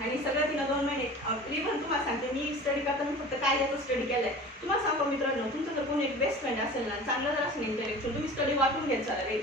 आणि सगळं तिनं 2 महिने इव्हन तुम्हाला सांगते, मी स्टडी करताना फक्त कायद्याचा स्टडी केलाय. तुम्हाला सांगतो मित्रांनो, तुमचं जर कोणी एक बेस्ट फ्रेंड असेल ना, चांगलं जर असेल इंटेलेक्च्युअल, तुम्ही स्टडी वाटून घ्यायचं चालेल रे.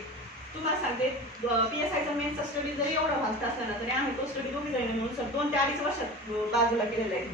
तुम्हाला सांगते PSIचा मेन्सचा स्टडी जरी एवढा वाचता असला ना, तरी आम्ही तो स्टडी दोघी जणी म्हणून सर 2 ते 2.5 वर्षात बाजूला केलेला आहे.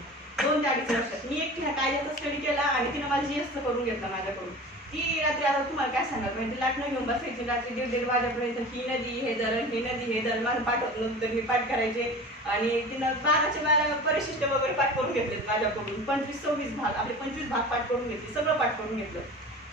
2 ते 2.5 वर्षात मी एक कायद्याचा स्टडी केला आणि तिनं माझी GS करून घेतला माझ्याकडून. ती रात्री आता तुम्हाला काय सांगाल म्हणजे लाटणं घेऊन बसायची रात्री 1:30 वाजेपर्यंत, ही नदी हे धरण, ही नदी हे धरण, माझं पाठ होत नंतर मी पाठ करायचे. आणि तिनं 12च्या परिशिष्ट वगैरे पाठ करून घेतलेत माझ्याकडून. 25-26 भाग, आपले 25 भाग पाठ करून घेतले, सगळं पाठ करून घेतलं.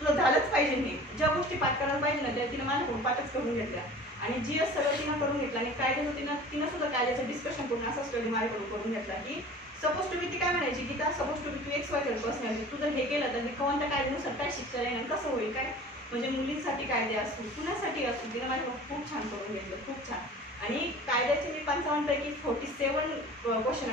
तुला झालंच पाहिजे नाही, ज्या गोष्टी पाठ करायला पाहिजे ना त्या तिनं माझ्याकडून पाठच करून घेतल्या. आणि GS सगळं तिनं करून घेतलं. आणि कायद्याचं तिनं सुद्धा कायद्याचं डिस्कशन करून असा स्टडी माझ्याकडून करून घेतला की सपोज टू बी ती काय म्हणायची की त्या सपोज टू बी तू XYZ पर्सनॅलिटी, तू जर हे केलं तर कोणत्या कायद्यानुसार काय शिक्षा येईल, कसं होईल, काय म्हणजे मुलींसाठी कायदे असू, कुणासाठी असू, तिने माझ्याकडून खूप छान करून घेतलं, खूप छान. आणि कायद्याचे मी 55 पैकी 47 क्वेश्चन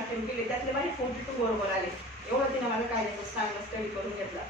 अटेम्प्ट केले, त्यातले माझे 42 बरोबर आले. एवढं तिनं माझं कायद्याचं चांगलं स्टडी करून घेतला.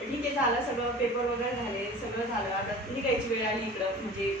ठीक आहे, झालं सगळं, पेपर वगैरे झाले, सगळं झालं. आता निघायची वेळ आली इकडं, म्हणजे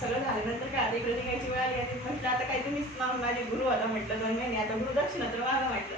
सगळं झाल्यानंतर काय आता इकडे निघायची वेळ आली. आणि म्हटलं आता काय तुम्हीच माझे गुरु आता म्हटलं 2 महिने आता गुरुदक्षिणा तर मागं म्हटलं.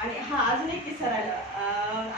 आणि हा अजून एक किस्सा राहिला.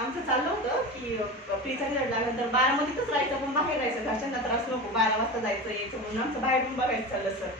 आमचं चाललं होतं की प्रीचा रिझल्ट लागल्यानंतर बारामतीतच राहायचं, पण बाहेर राहायचं, घरच्यांना त्रास नको, 12 वाजता जायचं यायचं म्हणून आमचं बाहेरून बघायचं चाललं सर.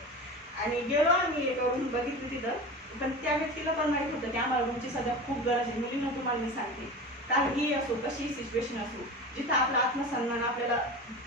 आणि गेलो आम्ही एका रूम बघितली तिथं. पण त्या व्यक्तीला पण माहित होतं की आम्हाला रूमची सध्या खूप गरज आहे. मुलींना तुम्हाला मी सांगते, काहीही असो, कशीही सिच्युएशन असो, जिथं आपला आत्मसन्मान आपल्याला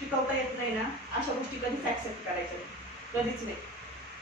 टिकवता येत नाही ना, अशा गोष्टी कधीच ॲक्सेप्ट करायच्या नाही, कधीच नाही.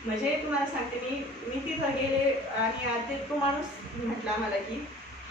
म्हणजे तुम्हाला सांगते मी तिथं गेले आणि ते तो माणूस म्हटला आम्हाला की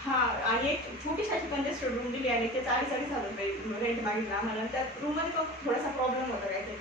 हा, आणि एक छोटीशी अशी कंजेस्टेड रूम दिली आणि ते 40,000 रुपये रेंट मागितलं आम्हाला. त्या रूममध्ये तो थोडासा प्रॉब्लेम होता काहीतरी,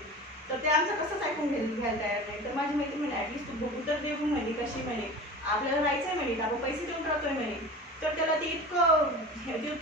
तर ते आमचं कसंच ऐकून घ्यायला तयार नाही. तर माझी मैत्री म्हणे ॲटलिस्ट तू बघू तर दे म्हणे, कशी म्हणे आपल्याला राहायचं म्हणे, आपण पैसे देऊन राहतोय म्हणे. तर त्याला ते इतकं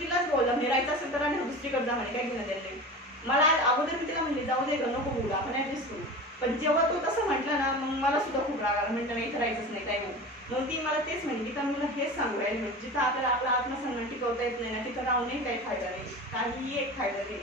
तिलाच बोललं म्हणे राहायचं असेल तर आणि दुसरीकडे जा म्हणे, काय घेणं त्याला नाही. मला अगोदर मी तिला म्हणले जाऊ दे नको बोलू, आपण ॲडजस्ट करू. पण जेव्हा तो तसं म्हटलं ना, मग मला सुद्धा खूप राग आला. म्हटलं नाही, इथं राहायचंच नाही काय म्हणून. मग ती मला तेच म्हणली की मला हेच सांगू राहील म्हणजे जिथं आपल्याला आपला आत्मसन्मान टिकवता येत नाही ना, तिथं राहूनही काही फायदा नाही, काहीही एक फायदा नाही.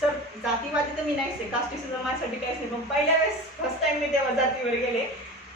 सर जातीवादी तर मी नाहीच आहे, कास्टिसिझम माझ्यासाठी काहीच नाही. पण पहिल्या वेळेस फर्स्ट टाइम मी तेव्हा जातीवर गेले,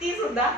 ती सुद्धा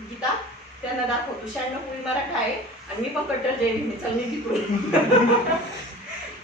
गीता त्यांना दाखवतो 96 मराठा आहे आणि मी पण कट्टर जैन, चल मी तिथून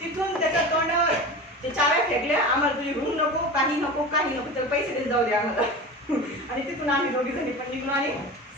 तिथून त्याच्या तोंडावर ते चाव्या फेकल्या, आम्हाला तुझी रूम नको, काही नको, काही नको, तर पैसे देऊन जाऊ दे आम्हाला. आणि तिथून आम्ही दोघी जणी पण निघून आणि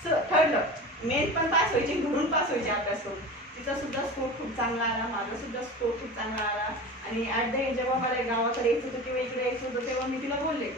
ठरलं मेन पण पास व्हायची, घरून पास व्हायचे अभ्यास करून. तिचा सुद्धा स्कोर खूप चांगला आला, माझा सुद्धा स्कोर खूप चांगला आला. आणि ॲट द एंड जेव्हा मला गावाकडे यायचं होतं किंवा इकडे यायचं होतं तेव्हा मी तिला बोलले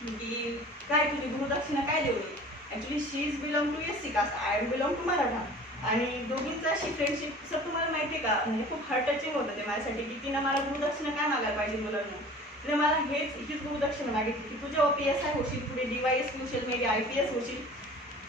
की काय तुझी गुरुदक्षिणा काय देऊ नये. Actually she is belong to SC caste, I am belong to Maratha. आणि दोघींचं अशी फ्रेंडशिप सर तुम्हाला माहिती आहे का, म्हणजे खूप हार्ट टचिंग होतं ते माझ्यासाठी की तिनं मला गुरुदक्षिणा काय मागायला पाहिजे मुलांना. तिने मला हीच गुरुदक्षिणा मागितली की तू जेव्हा PSI होशील, पुढे DYS होशील, मेबी IPS होशील,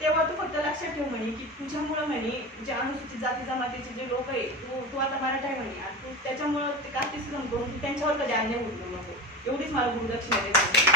तेव्हा तू फक्त लक्षात ठेव म्हणे की तुझ्यामुळं म्हणे जे अनुसूचित जाती जमातीचे जे लोक आहे, तू आता मराठा आहे म्हणे, आणि तू त्याच्यामुळं ते कास्टिसिझम करून तू त्यांच्यावर कधी अन्याय होऊ नको, एवढीच मला गुरुदक्षिणा देते.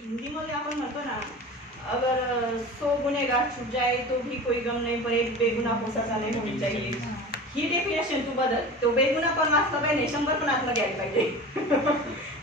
हिंदीमध्ये आपण म्हणतो ना, अगर 100 गुनेगार छूट जाए तो भी कोई गम नहीं, पर एक बेगुनाह को सजा नहीं होनी चाहिए. ही डेफिनेशन तू बदल, तो बेगुना पण वाचला पाहिजे, 100 पण आत्मा घ्यायला पाहिजे.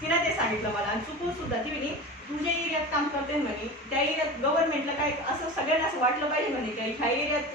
तिनं ते सांगितलं मला. आणि चुकून सुद्धा ती म्हणे तुझ्या एरियात काम करते म्हणे, त्या एरियात गव्हर्नमेंटला काय असं सगळ्यांना असं वाटलं पाहिजे म्हणे की ह्या एरियात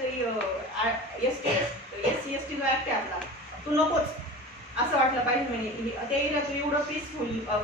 SC ST जो ॲक्ट आहे आपला तू नकोच असं वाटलं पाहिजे म्हणे. त्या एरियात एवढं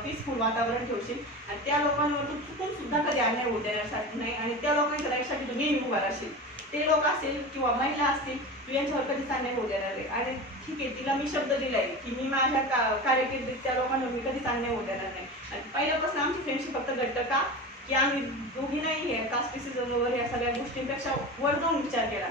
पीसफुल वातावरण ठेवशील आणि त्या लोकांवर तू चुकून सुद्धा कधी अन्याय होऊ देण्यासाठी नाही, आणि त्या लोकांच्या राईटसाठी तू नेहमी उभा राहशील. ते लोक असतील किंवा महिला असतील, तू यांच्यावर कधीच अन्याय होऊ देणार आहे. आणि ठीक आहे, तिला मी शब्द दिलाय की मी माझ्या कारकिर्दीत त्या लोकांवर मी कधीच अन्याय होऊ देणार नाही. आणि पहिल्यापासून आमची फ्रेंडशिप फक्त घट्ट का की आम्ही दोघी नाही आहे कास्टिसिझम वगैरे या सगळ्या गोष्टींपेक्षा वर जाऊन विचार केला.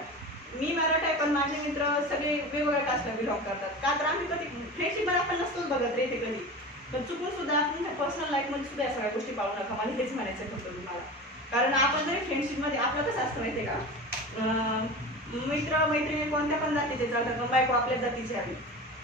मी मराठा आहे पण माझे मित्र सगळे वेगवेगळ्या कास्टला बिलॉंग करतात, का तर आम्ही कधी फ्रेंडशिप आपण नसतोच बघत रे ते कधी. पण चुकून सुद्धा आपण पर्सनल लाईफमध्ये सुद्धा या सगळ्या गोष्टी पाळू नका, मला हेच म्हणायचं फक्त तुम्हाला. कारण आपण जरी फ्रेंडशिपमध्ये आपलं कसं असतं माहिती आहे का, मित्र मैत्रिणी कोणत्या पण जातीचे चालतात, पण बायको आपल्याच जातीची हवी,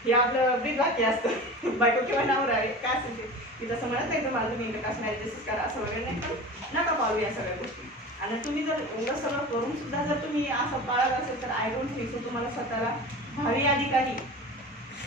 हे आपलं ब्रीद वाक्य असतं. बायको किंवा नवरा आहे काय असेल ते, मी तसं म्हणत नाही तुम्हाला तुम्ही कास्ट मॅरेजेस करा असं वगैरे नाही, पण नका पाळू या सगळ्या गोष्टी. आणि तुम्ही जर एवढं सगळं करून सुद्धा जर तुम्ही असं पाळत असेल तर आय डोंट थिंक सो तुम्हाला स्वतःला भावी अधिकारी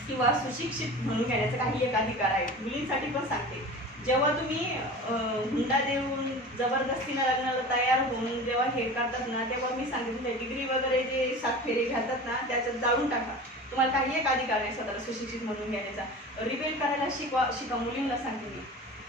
किंवा सुशिक्षित म्हणून घेण्याचा काही एक अधिकार आहे. मुलींसाठी पण सांगते, जेव्हा तुम्ही हुंडा देऊन जबरदस्तीनं लग्नाला तयार होऊन जेव्हा हे करतात ना, तेव्हा मी सांगते तुमच्या डिग्री वगैरे जे 7 फेरे घालतात ना त्याच्यात जाळून टाका. तुम्हाला काही एक अधिकार नाही स्वतःला सुशिक्षित म्हणून घेण्याचा. रिबेल करायला शिका. मुलींना सांगते मी,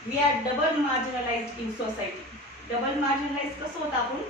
we are double marginalized in society. Double marginalize कसं होतं आपण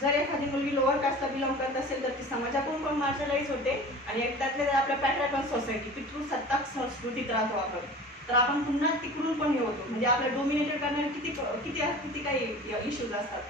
जर एखादी मुलगी लोअर कास्टला बिलॉंग करत असेल तर ती समाजाकडून पण मार्शलाइज होते आणि एक त्यातल्या आपल्या पॅट्रियार्कल सोसायटी पितृसत्ताक संस्कृतीत राहतो आपण, तर आपण पुन्हा तिकडून पण हे होतो. म्हणजे आपल्या डोमिनेटेड करणारे किती किती किती काही इश्यूज असतात.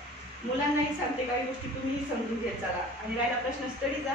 मुलांनाही सांगते काही गोष्टी तुम्ही समजून घेत चला. आणि राहिला प्रश्न स्टडीचा,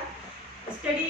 स्टडी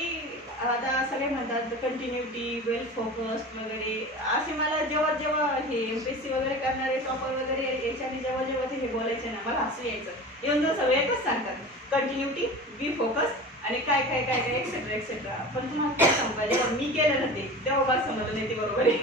आता सगळे म्हणतात कंटिन्युटी, वेल फोकस्ड वगैरे असे. मला जेव्हा जेव्हा हे MPSC वगैरे करणारे टॉपर वगैरे याच्याने जेव्हा जेव्हा ते हे बोलायचे ना मला हसू यायचं. येऊन जर सगळे एकच सांगतात कंटिन्युटी, बी फोकस आणि काय काय काय काय एक्सेट्रा एक्सेट्रा. पण तुम्हाला काय सांगू, जेव्हा मी केलं ना ते तेव्हा मला समजलं नाही ते बरोबर आहे.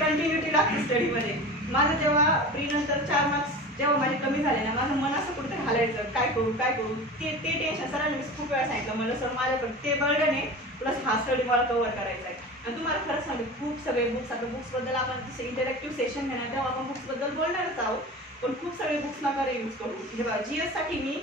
कंटिन्युटी लागते स्टडीमध्ये. माझं जेव्हा प्री नंतर 4 मार्क्स जेव्हा माझे कमी झाले ना, माझं मन असं कुठे घालायचं काय करू काय करू, ते टेन्शन. सरांनी मी खूप वेळा सांगितलं, म्हणलं सर माझ्याकडे ते बर्डन आहे प्लस हा स्टडी मला कव्हर करायचा आहे. आणि तुम्हाला खरंच सांगते खूप सगळे बुक्स, आता बुक्सबद्दल आपण जसे इंटरॅक्टिव्ह सेशन घेणार तेव्हा आपण बुक्सबद्दल बोलणारच आहोत, पण खूप सगळे बुक्स नका यूज करू. हे बघा GS साठी मी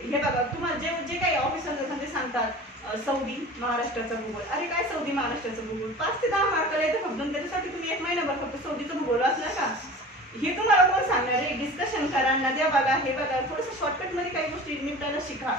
हे बघा तुम्हाला जे काही ऑफिसर ते सांगतात सौदी महाराष्ट्राचा भूगोल. अरे काय सौदी महाराष्ट्राचं भूगोल 5 ते 10 मार्काला येतं फक्त, त्याच्यासाठी तुम्ही 1 महिनाभर फक्त सौदीचं भूगोल वाचलं का? हे तुम्हाला कोण सांगणार आहे? डिस्कशन करा ना, द्या बघा हे बघा, थोडंसं शॉर्टकटमध्ये काही गोष्टी निपटायला शिका.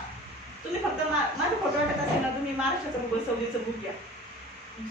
तुम्ही फक्त माझं फोटो वाटत असेल ना, तुम्ही महाराष्ट्राचं भूगोल सौदीचं बुक घ्या.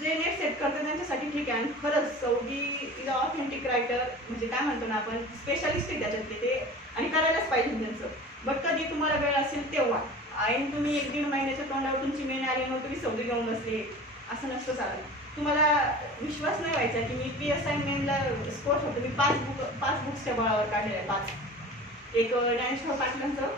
जे नेट सेट करते त्यांच्यासाठी ठीक आहे. आणि खरंच सौदी इज ऑथेंटिक रायटर, म्हणजे काय म्हणतो ना आपण स्पेशालिस्ट आहे त्याच्यातले ते, आणि करायलाच पाहिजे त्यांचं. बट कधी तुम्हाला वेळ असेल तेव्हा. आणि तुम्ही 1-1.5 महिन्याच्या तोंडावर तुमची मेन आली मग तुम्ही सौदी घेऊन बसले, असं नसतं चालत. तुम्हाला विश्वास नाही व्हायचा की मी PSI मेनला स्कोर होतो. मी 5 बुक्सच्या बळावर काढलेलं आहे. 5. एक ज्ञानेश्वर पाटलांचं,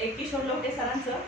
एक किशोर लोटे सरांचं,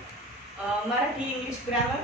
मराठी इंग्लिश ग्रॅमर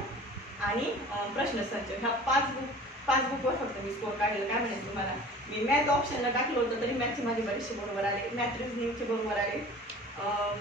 आणि प्रश्नसंच. ह्या 5 बुकवर फक्त मी स्कोर काढलेलं. काय म्हणायचं तुम्हाला, मी मॅथ ऑप्शनला टाकलं होतं तरी मॅथचे माझे बरेचसे बरोबर आले, मॅथ रिझनिंगचे बरोबर आले.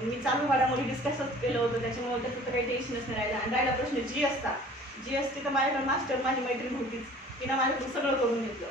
मी चालू घडामोडी डिस्कसच केलं होतं, त्याच्यामुळे त्याचं तर काही टेन्शनच नाही राहिलं. आणि राहिला प्रश्न GS तर माझ्याकडे मास्टर माझी मैत्रीण होतीच, तिनं माझ्याकडून सगळं करून घेतलं.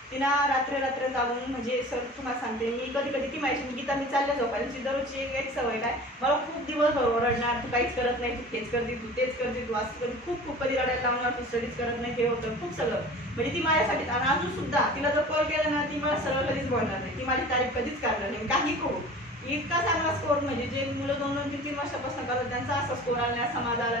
तिनं रात्र जाऊन, म्हणजे सर तुम्हाला सांगते मी कधी कधी ती माहिती गीता मी चालल्या झोपायची दररोजची एक सवय काय, मला खूप दिवस रडणार, तू काहीच करत नाही, तू हेच करते तू तेच करते तू असं करते, खूप कधी रडायला लावणार, तू स्टडीज करत नाही, हे होतं खूप सगळं. म्हणजे ती माझ्यासाठी. आणि अजून सुद्धा तिला जर कॉल केला ना, ती मला सरळ कधीच बोलणार नाही, ती माझी तारीफ कधीच करणार नाही, काही करू. इतका चांगला स्कोर, म्हणजे जे मुलं 2-3 वर्षापासून करतात त्यांचा असा स्कोर आला, असा माझा आला.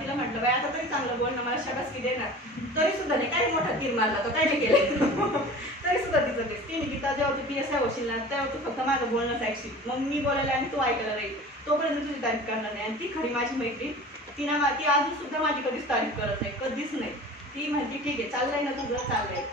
तिला म्हटलं बाई आता तरी चांगलं बोल ना, मला शाबासकी देणार. तरी सुद्धा नाही, काही मोठा तीर मारला तो, काय नाही केलं. तरी सुद्धा तिचं तेच. ती गीता जेव्हा तू PSI होशील ना तेव्हा तू फक्त माझं बोलणंच ऐकशील, मग मी बोलायला आणि तू ऐकायला राहील, तोपर्यंत तुझी तारीफ करणार नाही. आणि ती खरी माझी मैत्रीण. ती अजून सुद्धा माझी कधीच तारीफ करत नाही, कधीच नाही. ती म्हणते ठीक आहे चाललंय ना तुझं, चाललंय.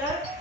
तर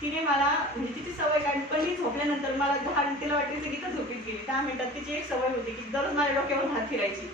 तिने मला, म्हणजे तिची सवय काय, पण मी झोपल्यानंतर मला तिला वाटायचं की तर झोपीत गेली. 10 मिनिटात तिची एक सवय होती की दररोज माझ्या डोक्यावर हात फिरायची,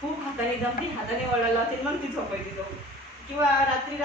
खूप हाताने दमती, हाताने वळायला लावते, मग ती झोपायची जाऊन. किंवा रात्री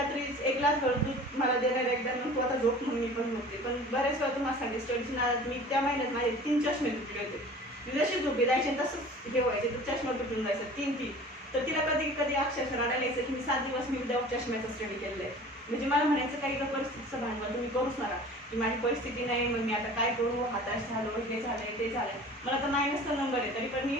1 ग्लास भर दूध मला देणार एकदा, मग तू आता झोप म्हणून मी पण झोपते. पण बऱ्याच वेळा तुम्हाला सांगते स्टडीची नादात मी त्या महिन्यात माझे 3 चष्मे तुटले होते. मी जशी झोपे जायचे तसंच हे व्हायचे, तर चष्मा तुटून जायचं 3. तर तिला कधी कधी अक्षरशः रडायला यायचं की मी 7 दिवस मी विदाऊट चष्म्याचा स्टडी केलेला आहे. म्हणजे मला म्हणायचं काही तर परिस्थितीचं भांडवल तुम्ही करूच नका, की माझी परिस्थिती नाही, मग मी आता काय करू, हाताश झालो, हे झालंय ते झालंय. मला तर -चा नंबर आहे, तरी पण मी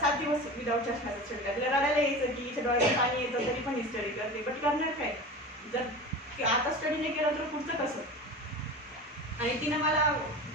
7 दिवस विदाऊट चष्म्याचा स्टडी करते. रडायला यायचं की इथे डोळ्यात पाणी येतं तरी पण ही स्टडी करते. बट करणार काय, जर आता स्टडी नाही केलं तर पुढचं कसं. आणि तिनं मला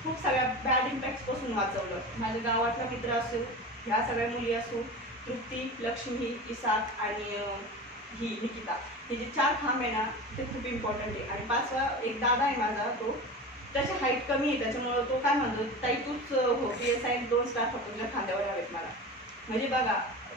खूप सगळ्या बॅड इम्पॅक्ट्सपासून वाचवलं. माझ्या गावातला मित्र असो, ह्या सगळ्या मुली असो, तृप्ती, लक्ष्मी, इसाक आणि ही निकिता, हे जे 4 खांब आहे ना ते खूप इम्पॉर्टंट आहे. आणि 5वा एक दादा आहे माझा, तो त्याची हाईट कमी आहे, त्याच्यामुळं तो काय म्हणतो ताई तूच हो PSI 2 स्टार फक्त तुझ्या खांद्यावर हवेत मला. म्हणजे बघा,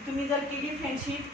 तुम्ही जर केली फ्रेंडशिप,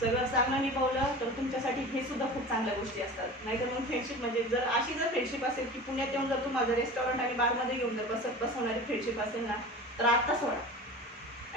सगळं चांगलं निभावलं तर तुमच्यासाठी हे सुद्धा खूप चांगल्या गोष्टी असतात. नाहीतर मग फ्रेंडशिप म्हणजे जर अशी फ्रेंडशिप असेल की पुण्यात येऊन जर तुम्हाला रेस्टॉरंट आणि बारमध्ये घेऊन जर बसवणारी फ्रेंडशिप असेल ना, तर आत्ता सोडा.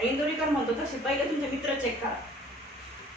इंदोरीकर म्हणतो तसे पहिले तुमचे मित्र चेक करा.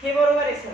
हे बरोबर आहे सर,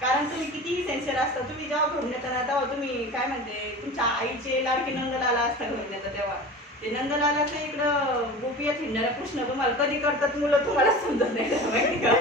कारण तुम्ही कितीही सेन्सिअर असता, तुम्ही जेव्हा घरून येता ना तेव्हा तुम्ही काय म्हणते तुमच्या आईचे लाडके नंदलाला असता घरून येतं, तेव्हा ते नंदलालाचं इकडं गोपिया थिंडणारा कृष्ण तुम्हाला कधी करतात मुलं तुम्हाला समजत नाही, माहिती का.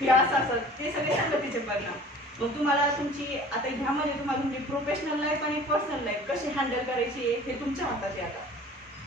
हे असं ते सगळे संगतीचे परिणाम. मग तुम्हाला तुमची आता ह्यामध्ये तुम्हाला तुमची प्रोफेशनल लाईफ आणि पर्सनल लाईफ कशी हँडल करायची हे तुमच्या हातात आहे आता,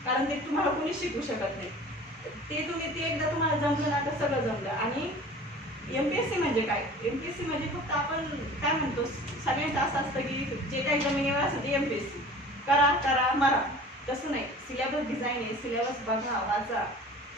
कारण ते तुम्हाला कोणी शिकू शकत नाही. ते एकदा तुम्हाला जमलं ना तर सगळं जमलं. आणि MPSC म्हणजे काय, MPSC म्हणजे फक्त आपण काय म्हणतो सगळ्यांचं असं असतं की जे काही जमिनीवर असतं ते MPSC करा मरा, तसं नाही, सिलेबस डिझाईन आहे, सिलेबस बघा, वाचा.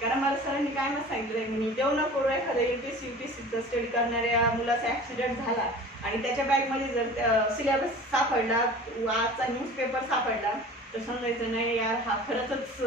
कारण मला सरांनी काय मग सांगितलंय, मी देऊ न करू एखाद्या UPSC UPSCचा स्टडी करणाऱ्या मुलाचा ॲक्सिडेंट झाला आणि त्याच्या बॅगमध्ये जर सिलेबस सापडला, आजचा न्यूजपेपर सापडला, तर समजायचं नाही यार हा खरंच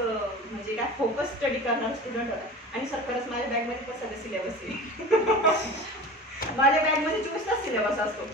म्हणजे काय फोकस स्टडी करणारा स्टुडंट होता. आणि सर खरंच माझ्या बॅगमध्ये पण सगळं सिलेबस आहे. माझ्या बॅगमध्ये 24 तास सिलेबस असतो.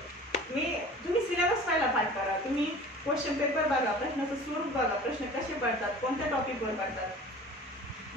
तुम्ही सिलेबस पहिला पाठ करा, तुम्ही क्वेश्चन पेपर बघा, प्रश्नाचं स्वरूप बघा, प्रश्न कसे पडतात, कोणत्या टॉपिकवर पडतात.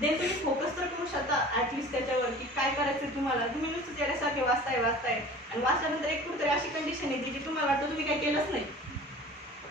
देन तुम्ही फोकस तर करू शकता ॲटलिस्ट त्याच्यावर की काय करायचं तुम्हाला. तुम्ही नुसतं त्याच्यासारखे वाचताय आणि वाचल्यानंतर एक कुठेतरी अशी कंडिशन येते की तुम्हाला वाटतं तुम्ही काही केलंच नाही.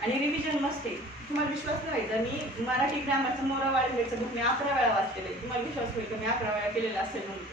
आणि रिव्हिजन मस्ट आहे. तुम्हाला विश्वास नाही व्हायचा, मी मराठी ग्रामरचं मोरा वाळीचं बुक मी 11 वेळा वाचलेलं आहे. तुम्हाला विश्वास होईल का मी 11 वेळा केलेलं असेल म्हणून.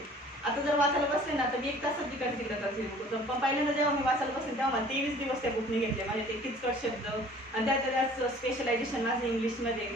आता जर वाचायला बसले ना तर मी 1 तासात तिकडे करते बुक. पण पहिल्यांदा जेव्हा मी वाचायला बसले तेव्हा मला 23 दिवस त्या बुकने घेतले. माझे ते किचकट शब्द आणि त्याच स्पेशलायझेशन माझं इंग्लिशमध्ये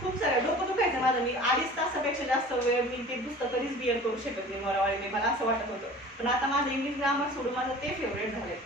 खूप सारं डोकं दुखायचं माझं. मी 2.5 तासापेक्षा जास्त वेळ मी ते पुस्तक कधीच बिअर करू शकत नाही मोरावाळी. मला असं वाटत होतं. पण आता माझं इंग्लिश ग्रामर सोडून माझं ते फेवरेट झालंय.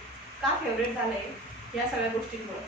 का फेवरेट झालंय या सगळ्या गोष्टींमुळे.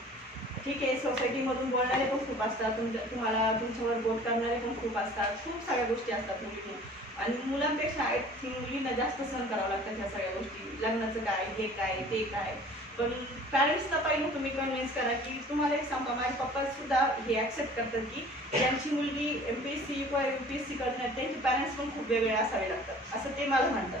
ठीक आहे, सोसायटीमधून बोलणारे पण खूप असतात, तुम्हाला तुमच्यावर बोट करणारे पण खूप असतात, खूप सगळ्या गोष्टी असतात मुलींना. आणि मुलांपेक्षा आय थिंक मुलींना जास्त सहन करावं लागतात ह्या सगळ्या गोष्टी. लग्नाचं काय, हे काय, ते काय. पण पॅरेंट्सला पहिलं तुम्ही कन्व्हिन्स करा की तुम्हाला एक सांगा, माझे पप्पा सुद्धा हे ॲक्सेप्ट करतात की ज्यांची मुलगी MPSC किंवा UPSC करणार त्यांचे पॅरेंट्स पण खूप वेगळे असावे लागतात, असं ते मला म्हणतात.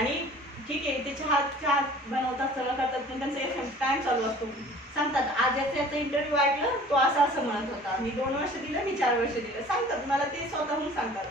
आणि ठीक आहे, ते चहा बनवतात, सगळं करतात, पण त्यांचा FM टाइम चालू असतो. सांगतात आज याचा इंटरव्ह्यू ऐकलं, तो असं म्हणत होता, मी 2 वर्ष दिलं, मी 4 वर्ष दिलं. सांगतात मला, ते स्वतःहून सांगतात.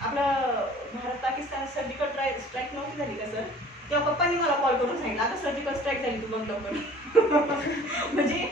आपलं भारत पाकिस्तान सर्जिकल स्ट्राईक नव्हती झाली का सर, तेव्हा पप्पांनी मला कॉल करून सांगितलं आता सर्जिकल स्ट्राईक झाली, तू बघ लवकर. म्हणजे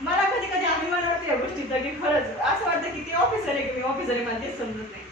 मला कधी कधी अभिमान वाटतो या गोष्टीचा की खरंच असं वाटतं की ते ऑफिसर आहे की मी ऑफिसर आहे, मला तेच समजत नाही.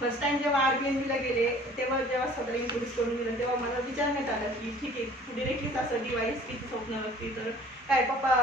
फर्स्ट टाइम जेव्हा RBNB ला गेले तेव्हा जेव्हा स्वतःला इंट्रोड्यूस करून दिलं तेव्हा मला विचारण्यात आलं की ठीक आहे तू डिरेक्टलीच असं DYSPचं स्वप्न बघते तर काय पप्पा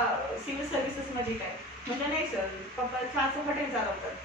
सिव्हिल सर्व्हिसेसमध्ये काय. म्हणजे नाही सर, पप्पा छानचं हॉटेल चालवतात.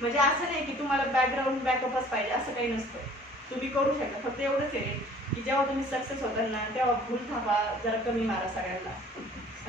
म्हणजे असं नाही की तुम्हाला बॅकग्राऊंड बॅकअपच पाहिजे असं काही नसतं, तुम्ही करू शकता. फक्त एवढंच आहे की जेव्हा तुम्ही सक्सेस होता ना तेव्हा भूल थापा जरा कमी मारा सगळ्यांना.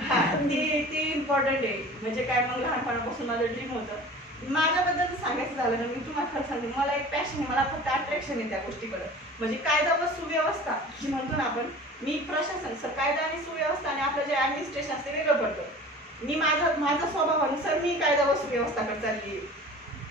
हा ते इम्पॉर्टंट आहे. म्हणजे काय मग लहानपणापासून माझं ड्रीम होतं. माझ्याबद्दल सांगायचं झालं ना, मी तुम्हाला खरं सांगते, मला एक पॅशन आहे, मला फक्त अट्रॅक्शन आहे त्या गोष्टीकडं. म्हणजे कायदा व सुव्यवस्था जी म्हणतो ना आपण, मी प्रशासन सर कायदा आणि सुव्यवस्था आणि आपलं जे ॲडमिनिस्ट्रेशन असते वेगळं पडतं. मी माझा स्वभावानुसार मी कायदा व सुव्यवस्थाकडे चालली आहे.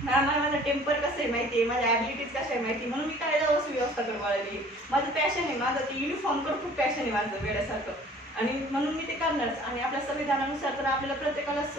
मला माझं टेम्पर कसं आहे माहिती आहे, माझ्या ॲबिलिटीज कशा आहे माहिती, म्हणून मी कायदा व सुव्यवस्थाकडे वळली. माझं पॅशन आहे, माझं ते युनिफॉर्मकडे खूप पॅशन आहे माझं वेड्यासारखं. आणि म्हणून मी ते करणारच. आणि आपल्या संविधानानुसार तर आपल्याला प्रत्येकालाच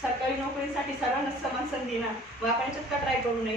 सरकारी नोकरीसाठी सर्वांना समान संधी ना, व आपण याच्यात ट्राय करू नये,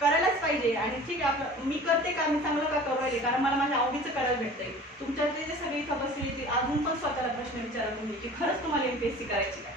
करायलाच पाहिजे. आणि ठीक आहे आपलं मी करते का, मी चांगलं का करू राहिले, कारण मला माझ्या आवडीचं करायला भेटतंय. तुमच्यातले जे सगळे इथं बसले ते अजून पण स्वतःला प्रश्न विचारा तुम्ही की खरंच तुम्हाला MPSC करायची काय.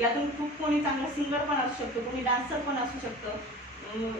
यातून खूप कोणी चांगला सिंगर पण असू शकतो, कोणी डान्सर पण असू शकतं,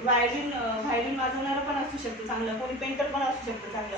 व्हायलिन वाजवणारं पण असू शकतं चांगलं, कोणी पेंटर पण असू शकतं चांगलं.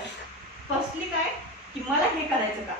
फर्स्टली काय की मला हे करायचं का.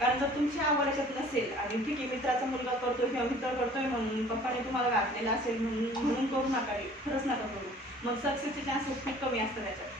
कारण जर तुमची आवड याच्यात नसेल आणि ठीक आहे मित्राचा मुलगा करतोय किंवा मित्र करतोय म्हणून पप्पाने तुम्हाला घातलेला असेल म्हणून करू नका, खरंच नका करू. मग सक्सेसचे चान्सेस खूप कमी असतात त्याच्यात.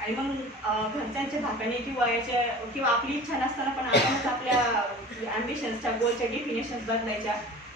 आणि मग घरच्यांच्या धाकाने किंवा आपली इच्छा नसताना पण आपणच आपल्या ॲम्बिशन्सच्या गोलच्या डेफिनेशन्स बदलायच्या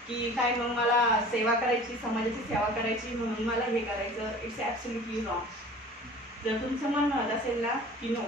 की काय मग मला सेवा करायची, समाजाची सेवा करायची म्हणून मला हे करायचं. It's absolutely wrong. जर तुमचं मन म्हणत असेल ना की no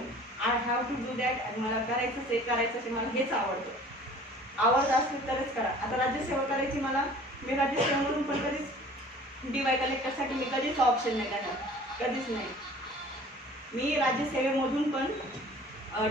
I have to do that आणि मला करायचंच आहे, मला हेच आवडतं, आवडत असेल तरच करा. आता राज्यसेवा करायची मला, मी राज्यसेवेमधून पण कधीच DY कलेक्टरसाठी मी कधीच ऑप्शन नाही देणार, कधीच नाही. मी राज्यसेवेमधून पण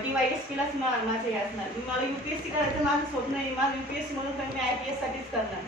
DYSPलाच माझं हे असणार. मला UPSC करायचं माझं स्वप्न आहे. माझं UPSC मधून पण मी IPS साठीच करणार,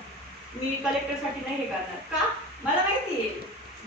मी कलेक्टरसाठी नाही हे करणार. का मला माहिती आहे,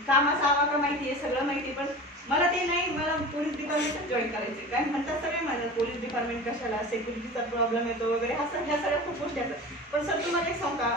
कामाचा आवाका माहिती आहे, सगळं माहिती आहे, पण मला ते नाही, मला पोलीस डिपार्टमेंटच जॉईन करायचे. काय म्हणतात सगळे माझं पोलीस डिपार्टमेंट कशाला, सिक्युरिटीचा प्रॉब्लेम येतो वगैरे, ह्या सगळ्या खूप गोष्टी असतात. पण सर तुम्हाला एक सांगू का,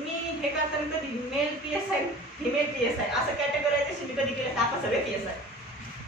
मी हे करताना कधी मेल PSI फिमेल PSI असं कॅटेगरायझेशन मी कधी केलं, आपण सगळे PSI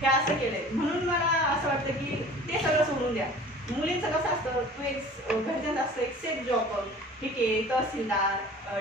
हे असं केलंय. म्हणून मला असं वाटतं की ते सगळं सोडून द्या. मुलींचं कसं असतं, तू एक घरच्यांचं असतं एक सेफ जॉब कर, ठीक आहे तहसीलदार,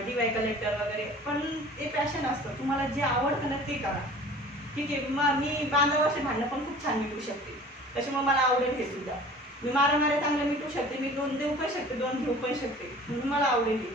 DY कलेक्टर वगैरे, पण ते पॅशन असतं, तुम्हाला जे आवडतं ना ते करा. ठीक आहे, मी 15 वर्ष भांडणं पण खूप छान मिटू शकते, त्याच्यामुळे मला आवडेल हे सुद्धा. मी मारे चांगलं मिटू शकते, मी 2 देऊ पण शकते, 2 घेऊ पण शकते, म्हणून मला आवडेल.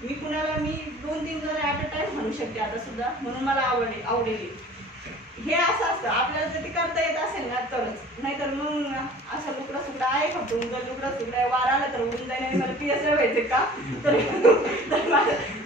मी कुणाला मी 2-3 जण ॲट अ टाइम म्हणू शकते आता सुद्धा, म्हणून मला आवडेल. हे असं असतं, आपल्याला जर ते करता येत असेल ना तरच, नाहीतर मग असं लुकडा सुकडा आहे फक्त, जर लुकडा सुकडा वारा आला तर उडून जाईल आणि मला PSI व्हायचे का, तर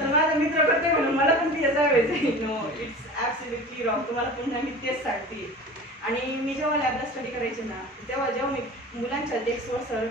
माझा मित्र करते म्हणून मला पण PSI व्हायचे. No, it's absolutely wrong. तुम्हाला पुन्हा मी तेच सांगते. आणि मी जेव्हा लॅबला स्टडी करायचे ना, जेव्हा मी मुलांच्या डेस्कवर सर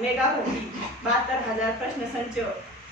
मेगा भरती 72,000 प्रश्नसंच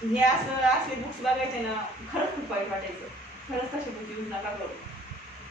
हे असले बुक्स बघायचे ना, खरंच खूप वाईट वाटायचं. खरंच तसे बुक यूज नका करू.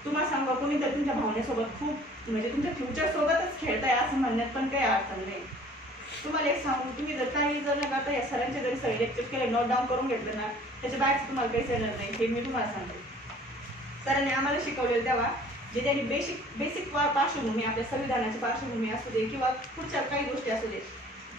तुम्हाला सांगा, कोणी तर तुमच्या भावनेसोबत खूप म्हणजे तुमच्या फ्युचर सोबतच खेळताय असं म्हणण्यात पण काही अडचण नाही. तुम्हाला एक सांगू, तुम्ही जर काही जर न करता या सरांचे जरी सगळे लेक्चर केले, नोट डाऊन करून घेतलं ना, त्याच्या बाहेरच तुम्हाला काहीच येणार नाही. हे मी तुम्हाला सांगते. सरांनी आम्हाला शिकवलेलं तेव्हा जे त्यांनी बेसिक पार्श्वभूमी, आपल्या संविधानाची पार्श्वभूमी असू दे किंवा पुढच्या काही गोष्टी असू दे,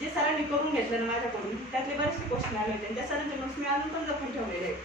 जे सरांनी करून घेतलं ना माझ्याकडून, त्यातले बरेचसे क्वेश्चन आले होते. त्या सरांचे नोट्स मी अजून पण जपून ठेवलेले आहेत.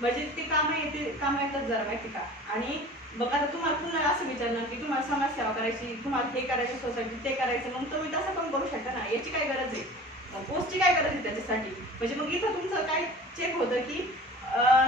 म्हणजे ते काम येतात जरा माहिती का. आणि बघा, आता तुम्हाला पुन्हा असं विचारणार की तुम्हाला समाजसेवा करायची, तुम्हाला हे करायचं सोसायटी, ते करायचं, मग तुम्ही तसं पण करू शकता ना. याची काय गरज आहे, पोस्टची काय गरज आहे त्याच्यासाठी. म्हणजे मग इथं तुमचं काय चेक होतं की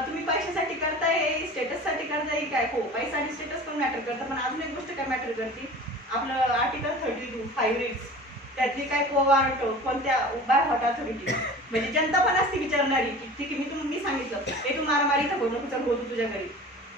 तुम्ही पैशासाठी करताय, स्टेटससाठी करताय काय. हो, पैसा आणि स्टेटस पण मॅटर करतं, पण अजून एक गोष्ट काय मॅटर करते, आपलं आर्टिकल 32 5 रीड्स, त्यातली काय कोवार्ट कोणत्या बाय व्हॉट अथॉरिटी, म्हणजे जनता पण असते विचारणारी की ठीक आहे, मी सांगितलं हे तू मारामारी इथं बोलू, चल बोलू तुझ्या घरी,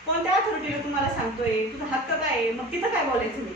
कोणत्या अथॉरिटीला तुम्हाला सांगतोय, तुझा हक्क काय आहे, मग तिथं काय बोलायचं.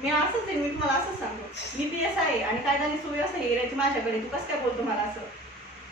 मी असंच आहे, मी तुम्हाला असंच सांगतो, मी PSI आहे आणि कायदा आणि सुव्यवस्था एरियाची माझ्याकडे, तू कसं काय बोलतो मला असं.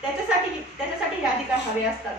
त्याच्यासाठी हे अधिकार हवे असतात.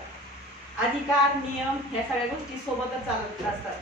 अधिकार, नियम ह्या सगळ्या गोष्टी सोबतच चालत असतात.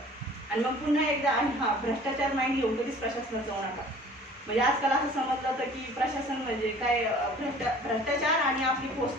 आणि मग पुन्हा एकदा, आणि हा, भ्रष्टाचार माइंड घेऊन कधीच प्रशासनात जाऊ नका. म्हणजे आजकाल असं समजलं होतं की प्रशासन म्हणजे काय, भ्रष्टाचार आणि आपली पोस्ट,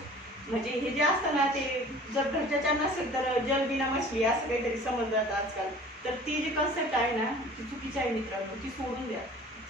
म्हणजे हे जे असतं ना, ते जर भ्रष्टाचार नसेल तर जल बिना मछली असं काहीतरी समजलं जातं आजकाल. तर ती जी कन्सेप्ट आहे ना, ती चुकीची आहे मित्रांनो. ती सोडून द्या,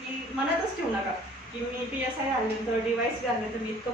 ती मनातच ठेवू नका की मी PSI घालल्यानंतर, डिवाइस घालल्यानंतर मी इतकं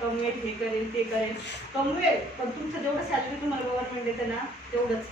कमवेल, हे करेल, ते करेल. कमवेल, पण तुमचं जेवढं सॅलरी तुम्हाला गव्हर्नमेंट देते ना तेवढंच.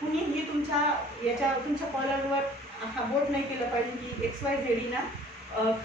कुणीही तुमच्या कॉलरवर हा बोट नाही केलं पाहिजे की XYZ ना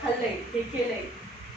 खाल्लंय, हे केलंय,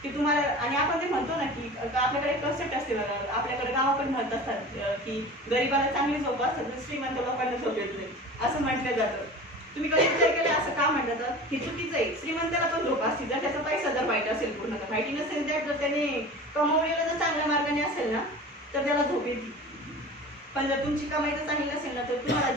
की तुम्हाला. आणि आपण ते म्हणतो ना की आपल्याकडे एक कन्सेप्ट असते बघा, आपल्याकडे गावाकडे म्हणत असतात की गरिबाला चांगली झोप असतात, श्रीमंत लोकांना झोप येत नाही असं म्हटलं जातं. तुम्ही कधी विचार केला असं का म्हणतात, हे चुकीचं आहे. श्रीमंताला पण झोप असते जर त्याचा पैसा जर वाईट असेल, पूर्ण तर माहिती नसेल, त्यात जर त्याने कमवलेलं जर चांगल्या मार्गाने असेल ना तर त्याला झोप येते. पण जर तुमची कमाई जर चांगली नसेल ना, तर तुम्हाला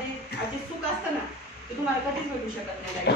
जे सुख असतं ना ते तुम्हाला कधीच भेटू शकत नाही.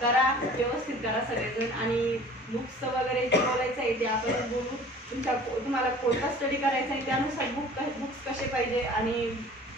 करा, व्यवस्थित करा सगळेजण. आणि बुक्स वगैरे जे बोलायचं आहे ते आपण बोलू. तुम्हाला कोणता स्टडी करायचा आहे त्यानुसार बुक्स कसे पाहिजे, आणि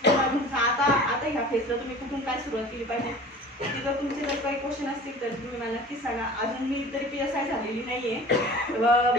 आता ह्या फेजला तुम्ही कुठून काय सुरुवात केली पाहिजे, की जर तुमचे जर काही क्वेश्चन असतील तर तुम्ही मला नक्कीच सांगा. अजून मी तरी PSI झालेली नाहीये.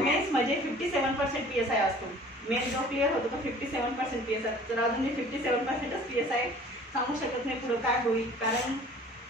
मेन्स म्हणजे 57% PSI असतो. मेन जो क्लिअर होतो तो 57% PSI. तर अजून मी 57%च PSI सांगू शकत नाही पुढं काय होईल. कारण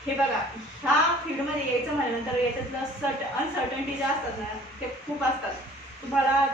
हे बघा, ह्या फील्डमध्ये यायचं म्हणल्यानंतर याच्यातलं अनसर्टनिटी ज्या असतात ना ते खूप असतात.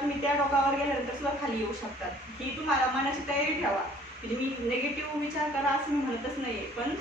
तुम्ही त्या टोकावर गेल्यानंतर सुद्धा खाली येऊ शकतात. ही तुम्हाला मनाची तयारी ठेवा. म्हणजे मी निगेटिव्ह विचार करा असं मी म्हणतच नाहीये, पण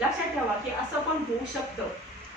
लक्षात ठेवा की असं पण होऊ शकतं.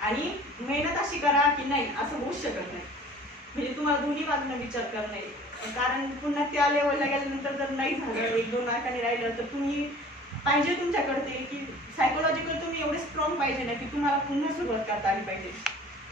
आणि मेहनत अशी करा की नाही असं होऊच शकत नाही. म्हणजे तुम्हाला दोन्ही बाजूने विचार करणे. कारण पुन्हा त्या लेवलला गेल्यानंतर जर नाही झालं, 1-2 मार्कांनी राहिलं, तर तुम्ही पाहिजे तुमच्याकडे ते की सायकोलॉजिकल तुम्ही एवढे स्ट्रॉंग पाहिजे ना की तुम्हाला पुन्हा सुरुवात करता आली पाहिजे.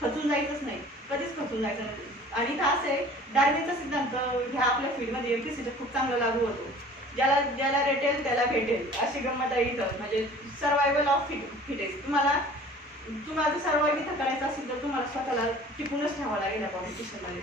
खचून जायचंच नाही, कधीच खचून जायचं नाही. आणि इथं असं आहे, डार्विनचा सिद्धांत ह्या आपल्या फील्डमध्ये MPSCचा खूप चांगला लागू होतो. ज्याला रेटेल त्याला भेटेल अशी गंमत आहे इथं. म्हणजे सर्वायवल ऑफ फिटेस्ट. तुम्हाला जर सर्वायव्ह इथं करायचं असेल तर तुम्हाला स्वतःला टिपूनच ठेवावं लागेल या कॉम्पिटिशनमध्ये.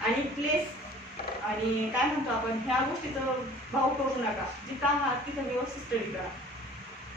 आणि प्लेस आणि काय म्हणतो आपण, ह्या गोष्टीचं भाव करू नका. जिथं आहात तिथं व्यवस्थित स्टडी करा.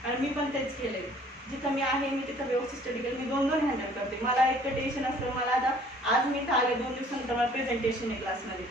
आणि मी पण तेच केलंय. जिथं मी आहे मी तिथं व्यवस्थित स्टडी केलं. मी 2-2 हँडल करते. मला एक टेन्शन असतं, मला आता आज मी इथं आले 2 दिवसानंतर मला प्रेझेंटेशन आहे क्लासमध्ये,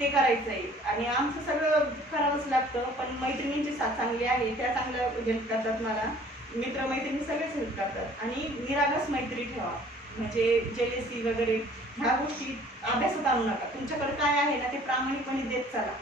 ते करायचं आहे. आणि आमचं सगळं करावंच लागतं. पण मैत्रिणींची साथ चांगली आहे, त्या चांगल्या हेल्प करतात मला. मित्रमैत्रिणी सगळेच हेल्प करतात. आणि निरागस मैत्री ठेवा. म्हणजे जेलेसी वगैरे ह्या गोष्टी अभ्यासात आणू नका. तुमच्याकडे काय आहे ना ते प्रामाणिकपणे देत चला.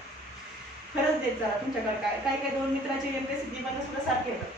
खरंच देत चला. तुमच्याकडे काय 2 मित्राचे MPSC निबंध सुद्धा सारखे येतात.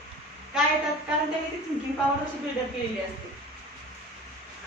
काय येतात, कारण त्यांनी ती थिंकिंग पॉवर अशी बिल्डअप केलेली असते.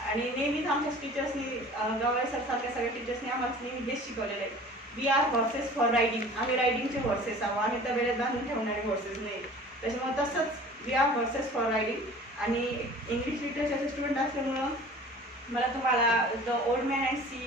आणि नेहमीच आमच्या टीचर्सनी, गवाळे सर सारख्या सगळ्या टीचर्सनी आम्हाला नेहमी हेच शिकवलेलं आहे we are horses for riding. आम्ही रायडिंगचे हॉर्सेस आहोत, आम्ही तबेल्यात बांधून ठेवणारे हॉर्सेस नाही. त्याच्यामुळे तसंच we are horses for riding. आणि इंग्लिश लिटरेचरचे स्टुडंट असल्यामुळं मला तुम्हाला the old man and sea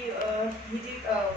ही जी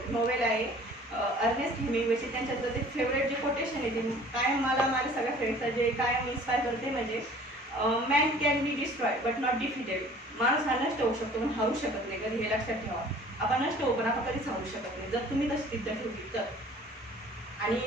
नोवेल आहे अर्नेस्ट हेमिंग्वेची, त्यांच्यातलं ते फेवरेट जे कोटेशन आहे ते कायम मला माझ्या सगळ्या फ्रेंड्सला जे कायम इन्स्पायर करते म्हणजे man can be destroy but not defeated. माणूस हा नष्ट होऊ शकतो पण हरू शकत नाही कधी, हे लक्षात ठेवा. आपण नष्ट होऊ पण आपण कधीच हरू शकत नाही जर तुम्ही तशी तिथं ठेवली तर. आणि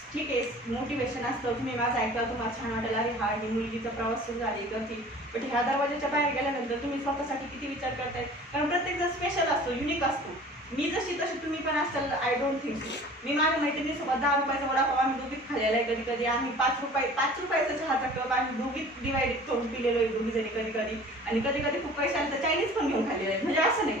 ठीक आहे मोटिवेशन असतं, तुम्ही माझं ऐकलं तुम्हाला छान वाटेल अरे हा ही मुलगीचा प्रवास सुरू झाली करते, पण ह्या दरवाजाच्या बाहेर गेल्यानंतर तुम्ही स्वतःसाठी किती विचार करताय, कारण प्रत्येक जण स्पेशल असतो, युनिक असतो. मी जशी तशी तुम्ही पण असाल, आय डोंट थिंक सो. मी माझ्या मैत्रिणीसोबत 10 रुपयाचा वडापाव आम्ही दोघीत खाल्लेला आहे, कधी कधी आम्ही 5 रुपयाचा चहाचा कप आम्ही दोघीत डिवाइड करून पिलेलो आहे दोघी जणी कधी कधी. आणि कधी कधी खूप पैसे आले तर चायनीज पण घेऊन खाल्लेलं आहे, म्हणजे असं नाही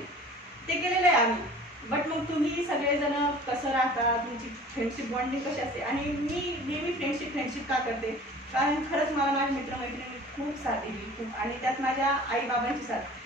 ते केलेलं आहे आम्ही. बट मग तुम्ही सगळेजण कसं राहता, तुमची फ्रेंडशिप बॉन्डिंग कशी असते. आणि मी नेहमी फ्रेंडशिप का करते, कारण खरंच मला माझ्या मित्रमैत्रिणी खूप साथ दिली खूप, आणि त्यात माझ्या आईबाबांची साथ.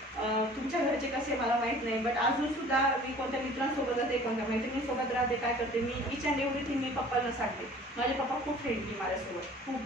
तुमच्या घरचे कसे मला माहीत नाही, बट अजून सुद्धा मी कोणत्या मित्रांसोबत राहते, कोणत्या मैत्रिणीसोबत राहते, काय करते मी इच अँड एव्हरीथिंग मी पप्पांना सांगते. माझे पप्पा खूप फ्रेंडली माझ्यासोबत खूप.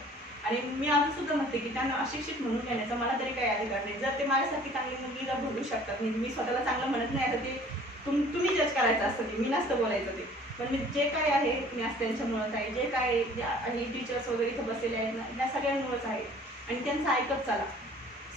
आणि मी अजून सुद्धा म्हणते की त्यांना अशिक्षित म्हणून घेण्याचा मला तरी काही अधिकार नाही. जर ते माझ्यासारखी चांगली मुलगी जर भोगू शकतात, मी स्वतःला चांगलं म्हणत नाही, आता ते तुम्ही जज करायचं असतं, ते मी नसतं बोलायचं ते. पण मी जे काय आहे मी आज त्यांच्यामुळंच आहे, जे काय आणि टीचर्स वगैरे इथं बसलेले आहेत ना त्या सगळ्यांमुळंच आहे. आणि त्यांचं ऐकत चला.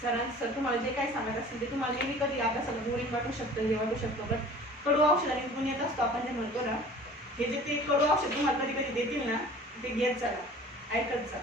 सर तुम्हाला जे काही सांगत असेल ते तुम्हाला नेहमी कधी अभ्यासाला बोरिंग वाटू शकतं, हे वाटू शकतं, बट कडू औषधाने गुण येत असतो आपण जे म्हणतो ना, हे जे ते कडू औषध तुम्हाला कधी कधी देतील ना ते घेत चला, ऐकत जा.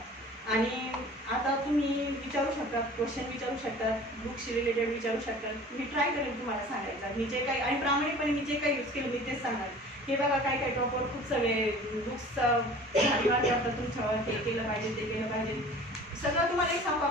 आणि आता तुम्ही विचारू शकतात, क्वेश्चन विचारू शकतात, बुक्सशी रिलेटेड विचारू शकतात. मी ट्राय करेन तुम्हाला सांगायचं मी जे काही, आणि प्रामाणिकपणे मी जे काही यूज केलं मी तेच सांगणार. हे बघा काय काय टॉपवर खूप सगळे बुक्सचा भारी वाटतं तुमच्यावर, हे केलं पाहिजे ते केलं पाहिजे सगळं. तुम्हाला एक सांगा,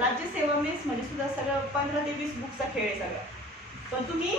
राज्यसेवा मेन्स म्हणजे सुद्धा सगळं 15 ते 20 बुकचा खेळ आहे सगळं. पण तुम्ही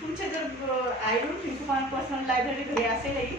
तुमचे जर आय डोंट थिंक तुम्हाला पर्सनल लायब्ररी घरी असेलही,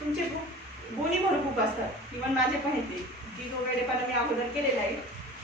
तुमचे बुक गोणीभर बुक असतात. इव्हन माझे पण येते की जो वेळेपणा मी अगोदर केलेला आहे,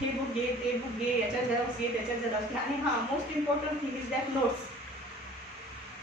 हे बुक घे ते बुक घे, याच्यात झेरॉक्स घे त्याच्यात झेरॉक्स घे. आणि हां most important thing is that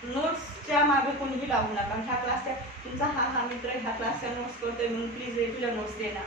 नोट्सच्या मागे कोणीही लागू नका. ह्या क्लासच्या तुमचा हा मित्र ह्या क्लासच्या नोट्स करतोय म्हणून प्लीज तुझ्या नोट्स दे ना,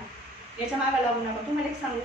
याच्या मागे लागू नका. तुम्हाला एक सांगू,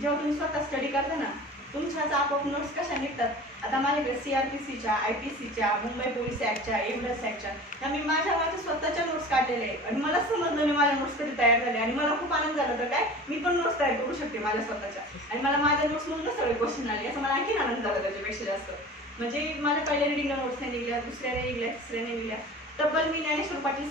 जेव्हा तुम्ही स्वतः स्टडी करता ना तुमच्याच आपोआप नोट्स कशा निघतात. आता माझ्याकडे CRPCच्या, IPCच्या, मुंबई पोलीस ॲक्टच्या, एव्हडस ॲक्टच्या त्या मी माझ्या स्वतःच्या नोट्स काढलेल्या आहे. आणि मला समजलं नाही माझ्या नोट्स कधी तयार झाले, आणि मला खूप आनंद झाला. तर काय मी पण नोट्स तयार करू शकते माझ्या स्वतःच्या, आणि मला माझ्या नोट्समधूनच सगळे क्वेश्चन आले, असं मला आणखी आनंद झाला त्याच्यापेक्षा जास्त. म्हणजे माझ्या पहिल्या रिडिंगला नोट्स नाही निघल्या, दुसऱ्याने निघल्या, तिसऱ्याने निघल्या. तब्बल मी ज्ञानेश्वर पाटील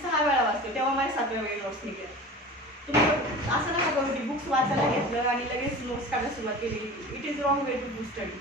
6 वेळा वाचतो, तेव्हा माझ्या 7व्या वेळी नोट्स निघल्या. तुम्ही असं नका करू की बुक्स वाचायला घेतलं आणि लगेच नोट्स काढायला सुरुवात केली. It is wrong way to do study.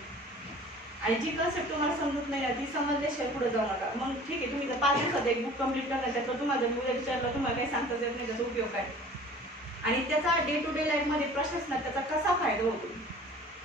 आणि जी कन्सेप्ट तुम्हाला समजत नाही ना ती समजल्याशिवाय पुढे जाऊ नका. मग ठीक आहे तुम्ही जर 5 दिवसात एक बुक कम्प्लीट करणार त्यातलं तुम्हाला जर उद्या विचारलं तुम्हाला काही सांगताच येत नाही त्याचा उपयोग काय, आणि त्याचा डे टू डे लाईफमध्ये प्रशासनात त्याचा कसा फायदा होतो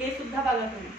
हे सुद्धा बघा तुम्ही.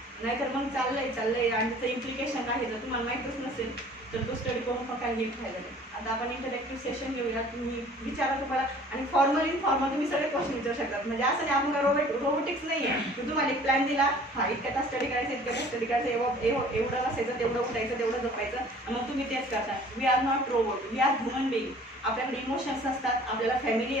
नाहीतर मग चाललंय आणि त्याचं इम्प्लिकेशन काय आहे जर तुम्हाला माहीतच नसेल तर तो स्टडी करून पण काही फायदा नाही. आता आपण इंटरॅक्टिव्ह सेशन घेऊया, तुम्ही विचारा तुम्हाला, आणि फॉर्मल इनफॉर्मल तुम्ही सगळे क्वेश्चन विचारू शकतात. म्हणजे असं नाही आपण काय रोबोटिक्स नाही आहे की तुम्हाला एक प्लॅन दिला, हा इतक्या तास स्टडी करायचं, इतक्या तास स्टडी करायचं, एवढं नसायचं, तेवढं उठायचं, तेवढं झोपायचं, आणि मग तुम्ही तेच करता. We are not robot, we are human being. आपल्याकडे इमोशन्स असतात, आपल्याला फॅमिली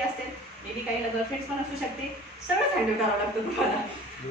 असते, मे बी काहीला गर्लफ्रेंड्स पण असू शकते, सगळंच हँडल करावं लागतं तुम्हाला.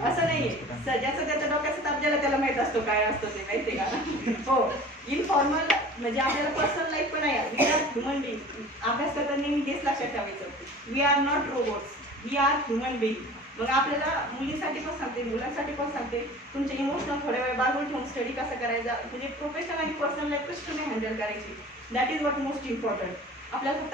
असं नाहीये ज्याचं त्याच्या डोक्याचा ताप ज्याला त्याला माहित असतो काय असतं ते, माहितीये का. हो इनफॉर्मल म्हणजे आपल्याला पर्सनल लाईफ पण आहे. We are human being. अभ्यास करताना मी हेच लक्षात ठेवायचं, we are not robots, we are human being. मग आपल्याला मुलींसाठी पण सांगते, मुलांसाठी पण सांगते, तुमचे इमोशनल थोड्या वेळ बाजूला ठेवून स्टडी कसं करायचा, म्हणजे प्रोफेशनल आणि पर्सनल लाईफ कशी तुम्ही हँडल करायची, that is what most important. आपल्याला फक्त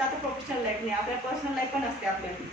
आता प्रोफेशनल लाईफ नाही, आपल्या पर्सनल लाईफ पण असते आपल्याला.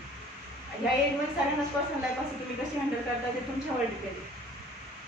ह्या एजमध्ये सगळ्यांनाच पर्सनल लाईफ असते, तुम्ही कशी हँडल करता ते तुमच्यावर डिपेंड आहे.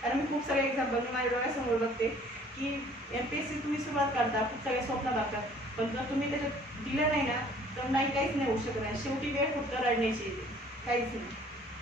कारण मी खूप सगळे एक्झाम्पल मी माझ्या डोळ्यासमोर बघते की MPSC तुम्ही सुरुवात करता, खूप सगळे स्वप्न बघतात, पण जर तुम्ही त्याच्यात दिलं नाही ना तर नाही काहीच नाही होऊ शकत नाही. शेवटी वेळ फक्त रडण्याची येते, काहीच नाही.